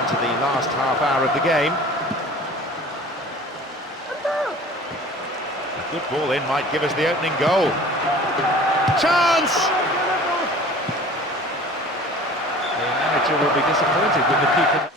Into the last half hour of the game. A good ball in might give us the opening goal. Chance! The manager will be disappointed with the keeper.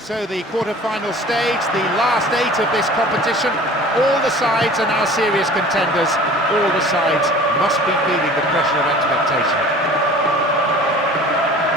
So the quarter-final stage, the last 8 of this competition, all the sides are now serious contenders. All the sides must be feeling the pressure of expectation.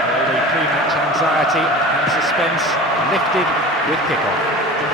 All the pre-match anxiety and suspense lifted with kick-off.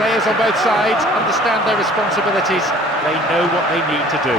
Players on both sides understand their responsibilities. They know what they need to do.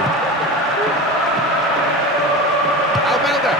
Albelda!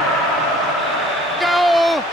Goal!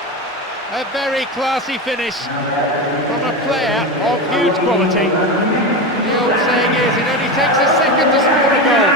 A very classy finish from a player of huge quality. The old saying is, it only takes a second to score a goal,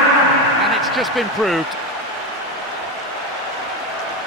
and it's just been proved.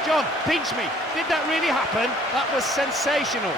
John, pinch me. Did that really happen? That was sensational.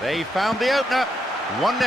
They found the opener, 1-0.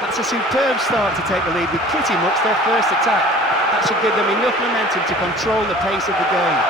That's a superb start to take the lead with pretty much their first attack. That should give them enough momentum to control the pace of the game.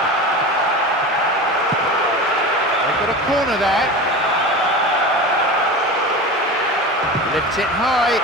They've got a corner there. Lifts it high.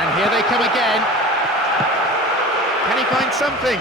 And here they come again. Can he find something?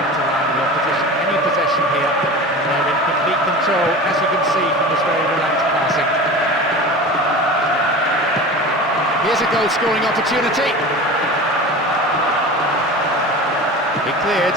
Not allowing the opposition any possession here. And they're in complete control, as you can see from this very relaxed passing. Here's a goal-scoring opportunity. He cleared.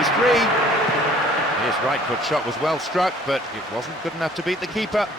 He's free. His right foot shot was well struck, but it wasn't good enough to beat the keeper. 15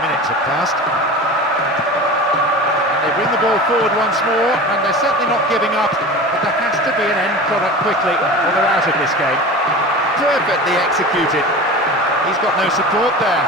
minutes have passed. And they bring the ball forward once more, and they're certainly not giving up, but there has to be an end product quickly, or they're out of this game. Perfectly executed. He's got no support there.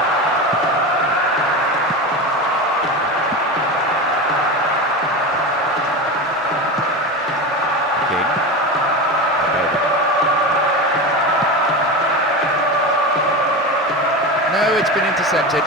No, it's been intercepted.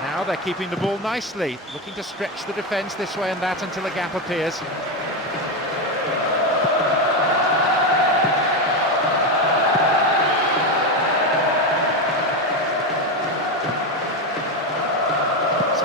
Now they're keeping the ball nicely, looking to stretch the defence this way and that until a gap appears.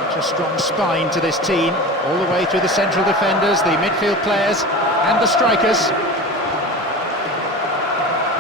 A strong spine to this team, all the way through the central defenders, the midfield players and the strikers.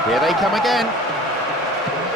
Here they come again,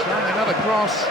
trying another cross.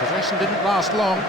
Possession didn't last long.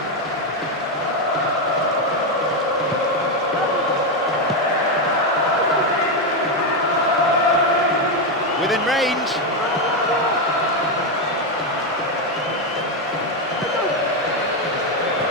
Within range.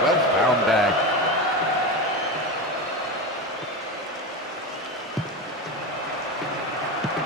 Well found there.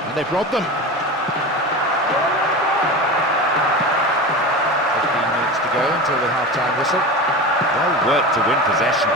And they've robbed them. 15 minutes to go until the half-time whistle. Well worked to win possession.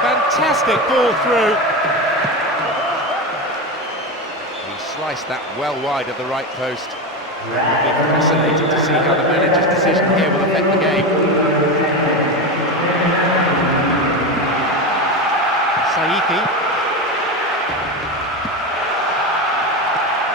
Fantastic ball through. Sliced that well wide of the right post. It will be fascinating to see how the manager's decision here will affect the game. Saifi.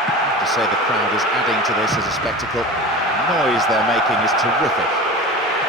I have to say the crowd is adding to this as a spectacle. The noise they're making is terrific.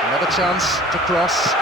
Another chance to cross.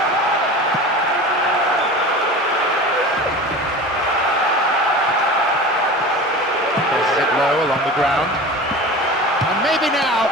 Low along the ground, and maybe now,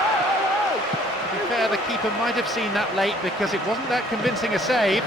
to be fair, the keeper might have seen that late because it wasn't that convincing a save.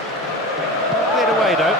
Cleared away though.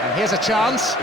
And here's a chance.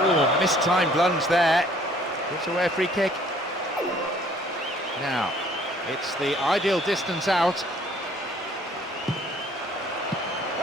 Oh, mistimed lunge there. Puts away a free kick. Now, it's the ideal distance out.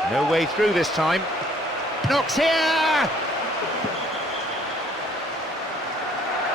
No way through this time. Knocks here!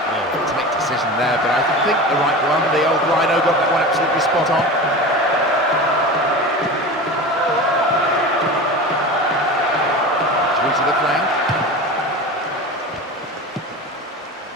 Oh, tight decision there, but I think the right one. The old Rhino got that one absolutely spot on. Through to the flank.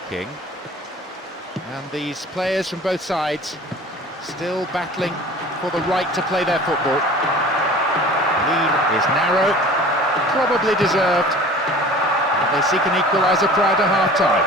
King. And these players from both sides still battling for the right to play their football. Lead is narrow, probably deserved. And They seek an equaliser prior to half-time.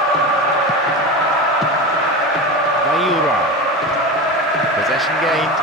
Vayura. Possession gained.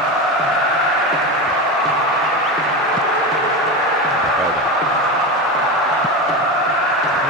Well done.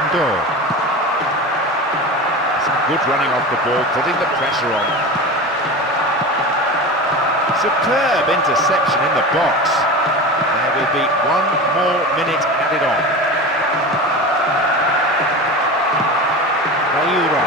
Indoor. Some good running off the ball, putting the pressure on. Superb interception in the box. There will be 1 more minute added on. Vayura.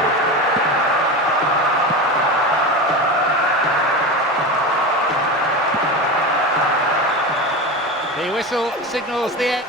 The whistle signals the end.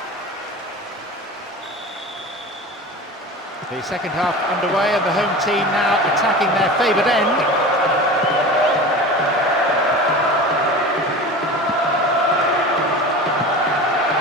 The second half underway and the home team now attacking their favoured end.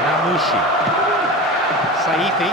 Namushi. Saifi.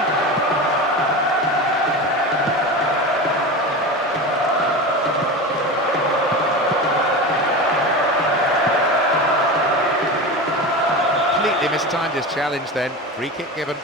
Completely mistimed his challenge then. Free kick given.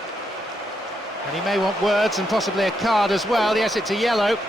And he may want words and possibly a card as well. Yes, it's a yellow.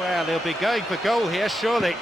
Well, he'll be going for goal here, surely.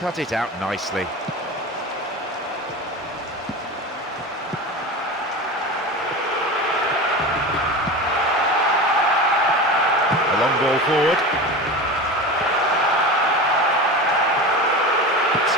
Cut it out nicely. A long ball forward.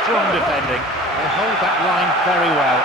Strong defending. They hold that line very well.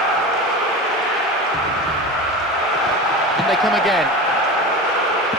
And they come again.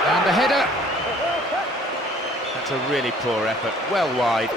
And the header. That's a really poor effort. Well wide.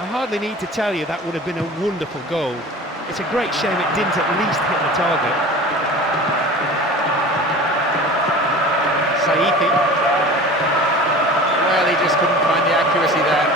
I hardly need to tell you that would have been a wonderful goal. It's a great shame it didn't at least hit the target. Saifi. Well, he just couldn't find the accuracy there.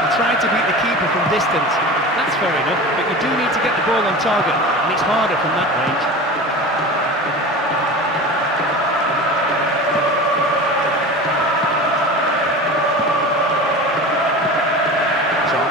He tried to beat the keeper from distance. That's fair enough, but you do need to get the ball on target, and it's harder from that range.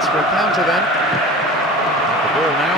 For a counter then. The ball now.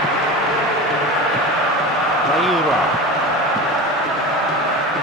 Vayura.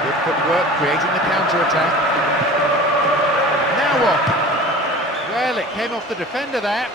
Good footwork, creating the counter-attack. Now what? Well, it came off the defender there.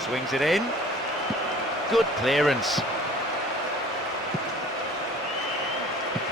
Swings it in. Good clearance.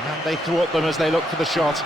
And they thwart them as they look for the shot.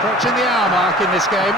Approaching the hour mark in this game.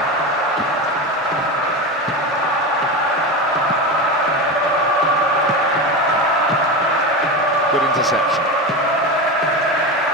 Good interception.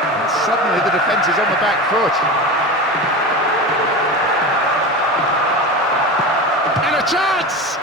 And suddenly the defence is on the back foot. And a chance!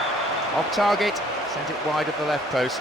Off target, sent it wide of the left post.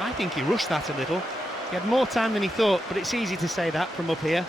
I think he rushed that a little. He had more time than he thought, but it's easy to say that from up here.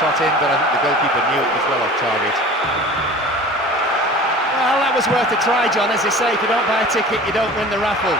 Shot in, but I think the goalkeeper knew it was well off target. Well, that was worth a try, John. As they say, if you don't buy a ticket, you don't win the raffle.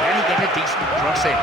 Can he get a decent cross in?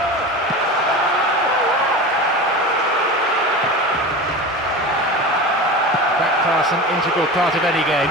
Back pass, an integral part of any game.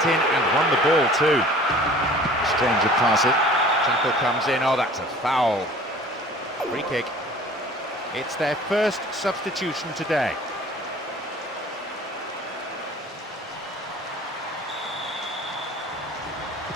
In and won the ball too. Stranger pass it. Tackle comes in. Oh, that's a foul. Free kick. It's their first substitution today.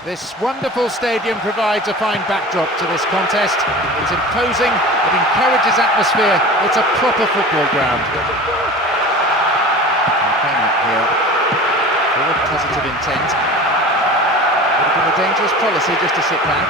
This wonderful stadium provides a fine backdrop to this contest. It's imposing, it encourages atmosphere. It's a proper football ground. Came up here. Full of positive intent. Would have been a dangerous policy just to sit back.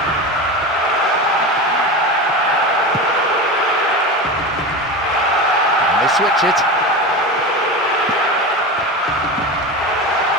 switch it.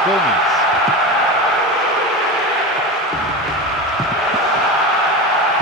Gomez.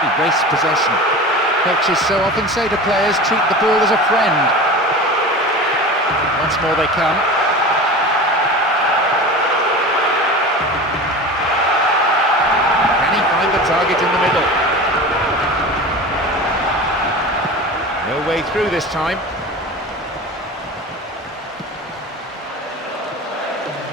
He raced possession. Coaches so often say to players, treat the ball as a friend. Once more they come. Can he find the target in the middle? No way through this time.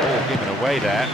Ball given away there.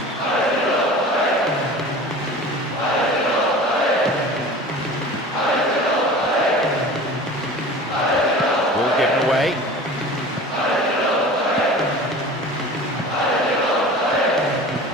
Ball given away.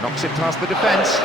Knocks it past the defence.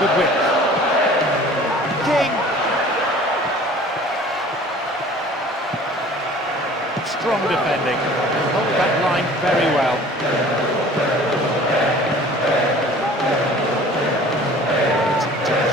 Good width. King! Strong defending. Hold that line very well.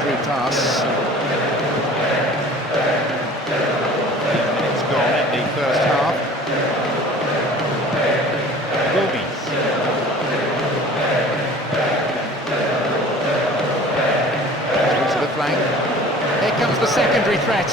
Through pass. 15 minutes gone in the first half. Gomez. Flank. Here comes the secondary threat.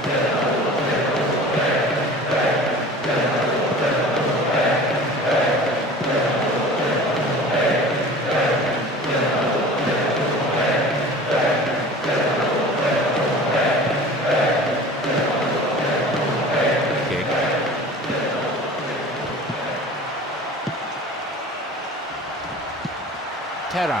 Terra.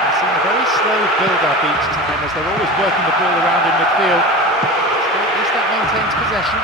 We've seen a very slow build-up each time as they're always working the ball around in midfield. Still, at least that maintains possession.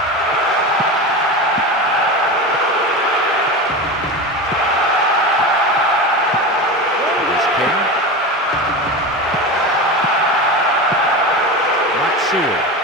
Here's King. Matsuo.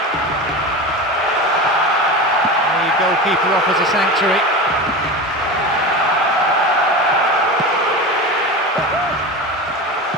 Goalkeeper offers a sanctuary.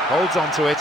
Holds on to it.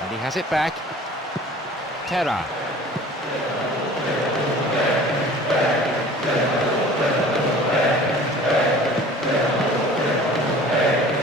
And he has it back. Terra.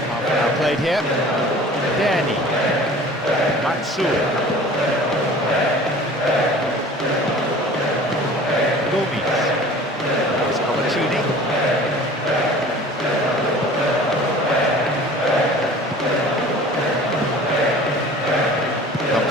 Half an hour played here. Danny. Matsuo.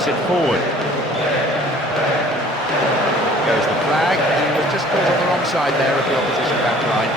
It forward. Goes the flag. He was just caught on the wrong side there of the opposition back line.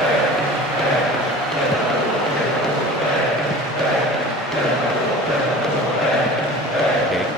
King.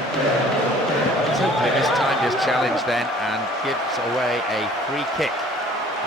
Totally mistimed his challenge then and gives away a free kick.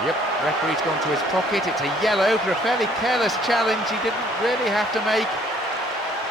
Yep, referee's gone to his pocket. It's a yellow for a fairly careless challenge he didn't really have to make.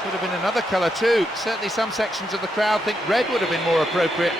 Could have been another colour too. Certainly some sections of the crowd think red would have been more appropriate.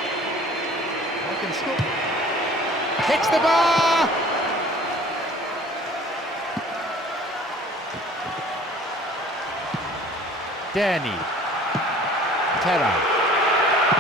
Hits the bar! Danny. Terra.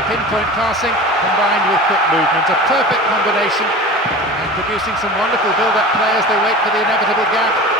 Pinpoint passing combined with quick movement. A perfect combination and producing some wonderful build-up play as they wait for the inevitable gap.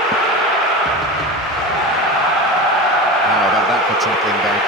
For tackling back.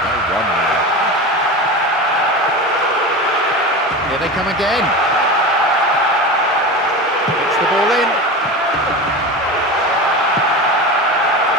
Well run now. Here they come again. Gets the ball in.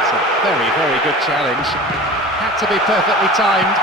It's a very, very good challenge. Had to be perfectly timed.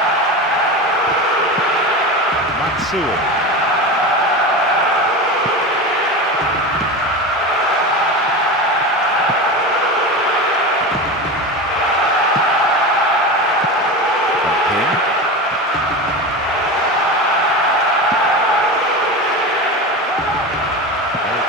Matsuo.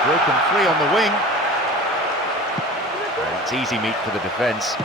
Broken free on the wing. Well, It's easy meat for the defence.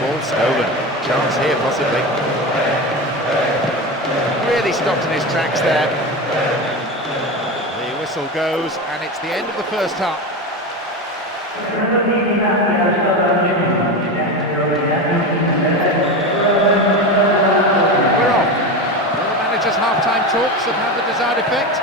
Ball stolen. Chance here, possibly. Really stopped in his tracks there. The whistle goes, and it's the end of the first half. We're off. Will the manager's half-time talks have had the desired effect?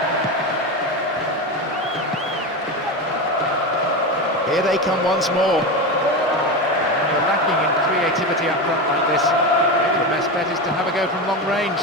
Here they come once more. When you're lacking in creativity up front like this, maybe the best bet is to have a go from long range.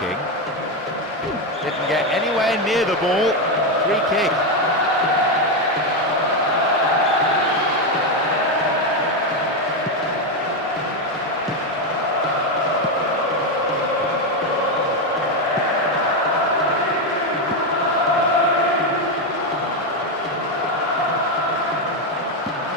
King. Didn't get anywhere near the ball. Free kick.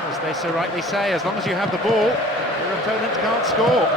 As they so rightly say, as long as you have the ball, your opponent can't score.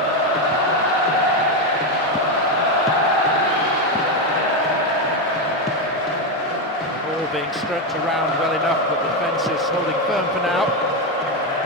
Being stroked around well enough that the defence is holding firm for now.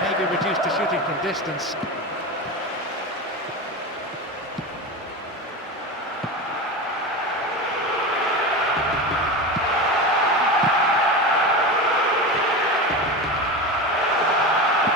Maybe reduced to shooting from distance.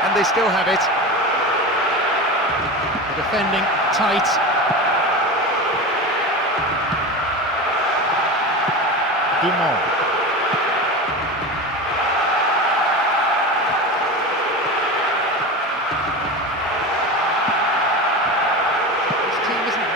And they still have it. The defending tight. Dumont.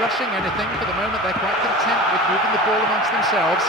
Rushing anything for the moment, they're quite content with moving the ball amongst themselves.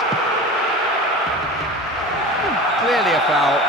Clearly a foul.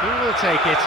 Who will take it?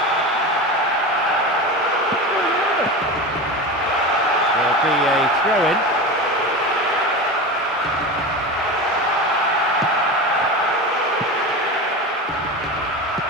There'll be a throw-in.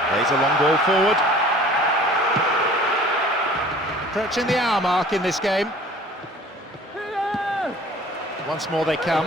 Plays a long ball forward. Approaching the hour mark in this game. Once more they come.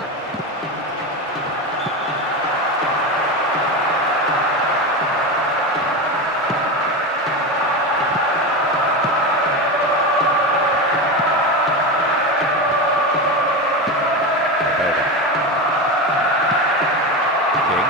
King.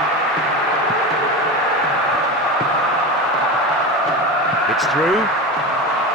It's through.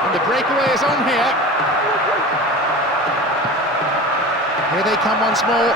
And the breakaway is on here. Here they come once more.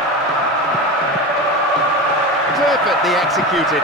Perfectly executed.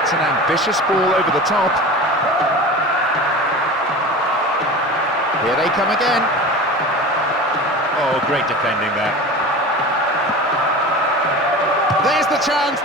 It's an ambitious ball over the top. Here they come again. Oh, great defending there. There's the chance.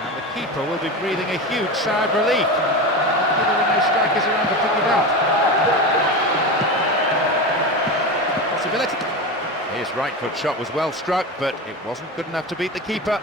And the keeper will be breathing a huge sigh of relief. There were no strikers around to pick it up. Possibility. His right foot shot was well struck, but it wasn't good enough to beat the keeper.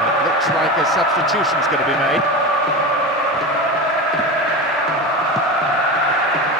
It looks like a substitution's going to be made.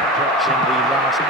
Approaching the last 15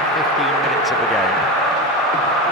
minutes of the game.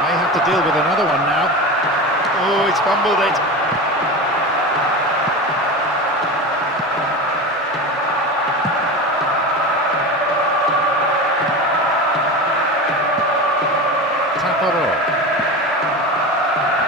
May have to deal with another one now. Oh, he's fumbled it.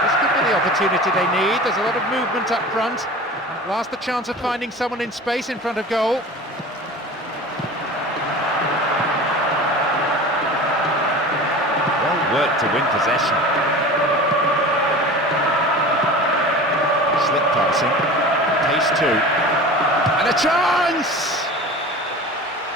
This could be the opportunity they need. There's a lot of movement up front. And at last the chance of finding someone in space in front of goal. Well worked to win possession. Slick passing. Pace too. And a chance!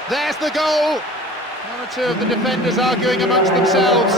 There's the goal! One or two of the defenders arguing amongst themselves.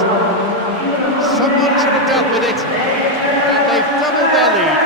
Someone should have dealt with it. And they've doubled their lead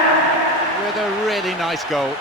with a really nice goal.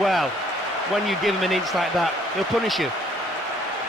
Well, when you give him an inch like that, he'll punish you.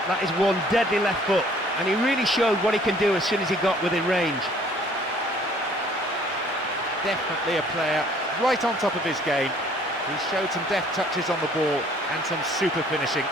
That is one deadly left foot, and he really showed what he can do as soon as he got within range. Definitely a player right on top of his game. He showed some deft touches on the ball and some super finishing.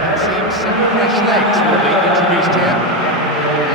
It seems some fresh legs will be introduced here.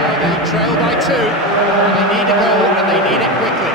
Now they trail by 2. They need a goal and they need it quickly.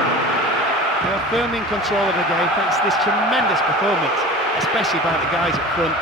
They're firmly in control of the game thanks to this tremendous performance, especially by the guys up front.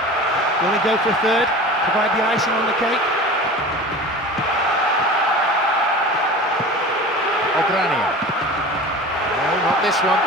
Will he go for a third? Provide the icing on the cake? O'Brania. No, not this one.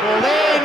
Ball in!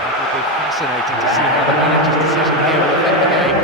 It will be fascinating to see how the manager's decision here will affect the game.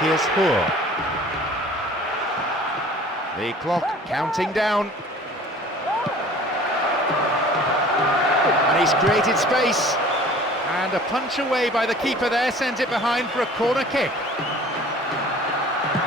Here's Hoor. The clock counting down. And he's created space. And a punch away by the keeper there sends it behind for a corner kick.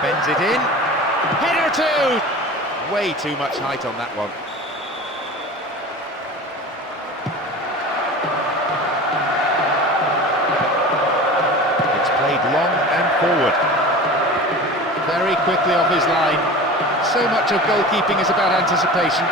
Bends it in. Header two! Way too much height on that one. It's played long and forward. Very quickly off his line. So much of goalkeeping is about anticipation.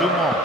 Dumont.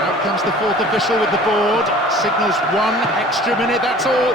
Out comes the fourth official with the board. Signals 1 extra minute, that's all.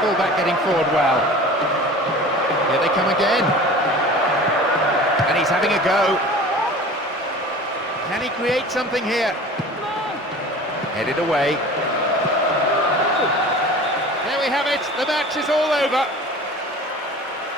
Fullback getting forward well. Here they come again. And he's having a go. Can he create something here? Headed away. There we have it, the match is all over.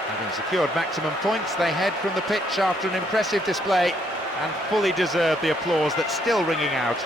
Having secured maximum points, they head from the pitch after an impressive display and fully deserve the applause that's still ringing out.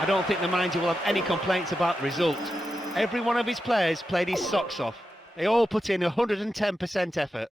I don't think the manager will have any complaints about the result. Every one of his players played his socks off. They all put in 110% effort.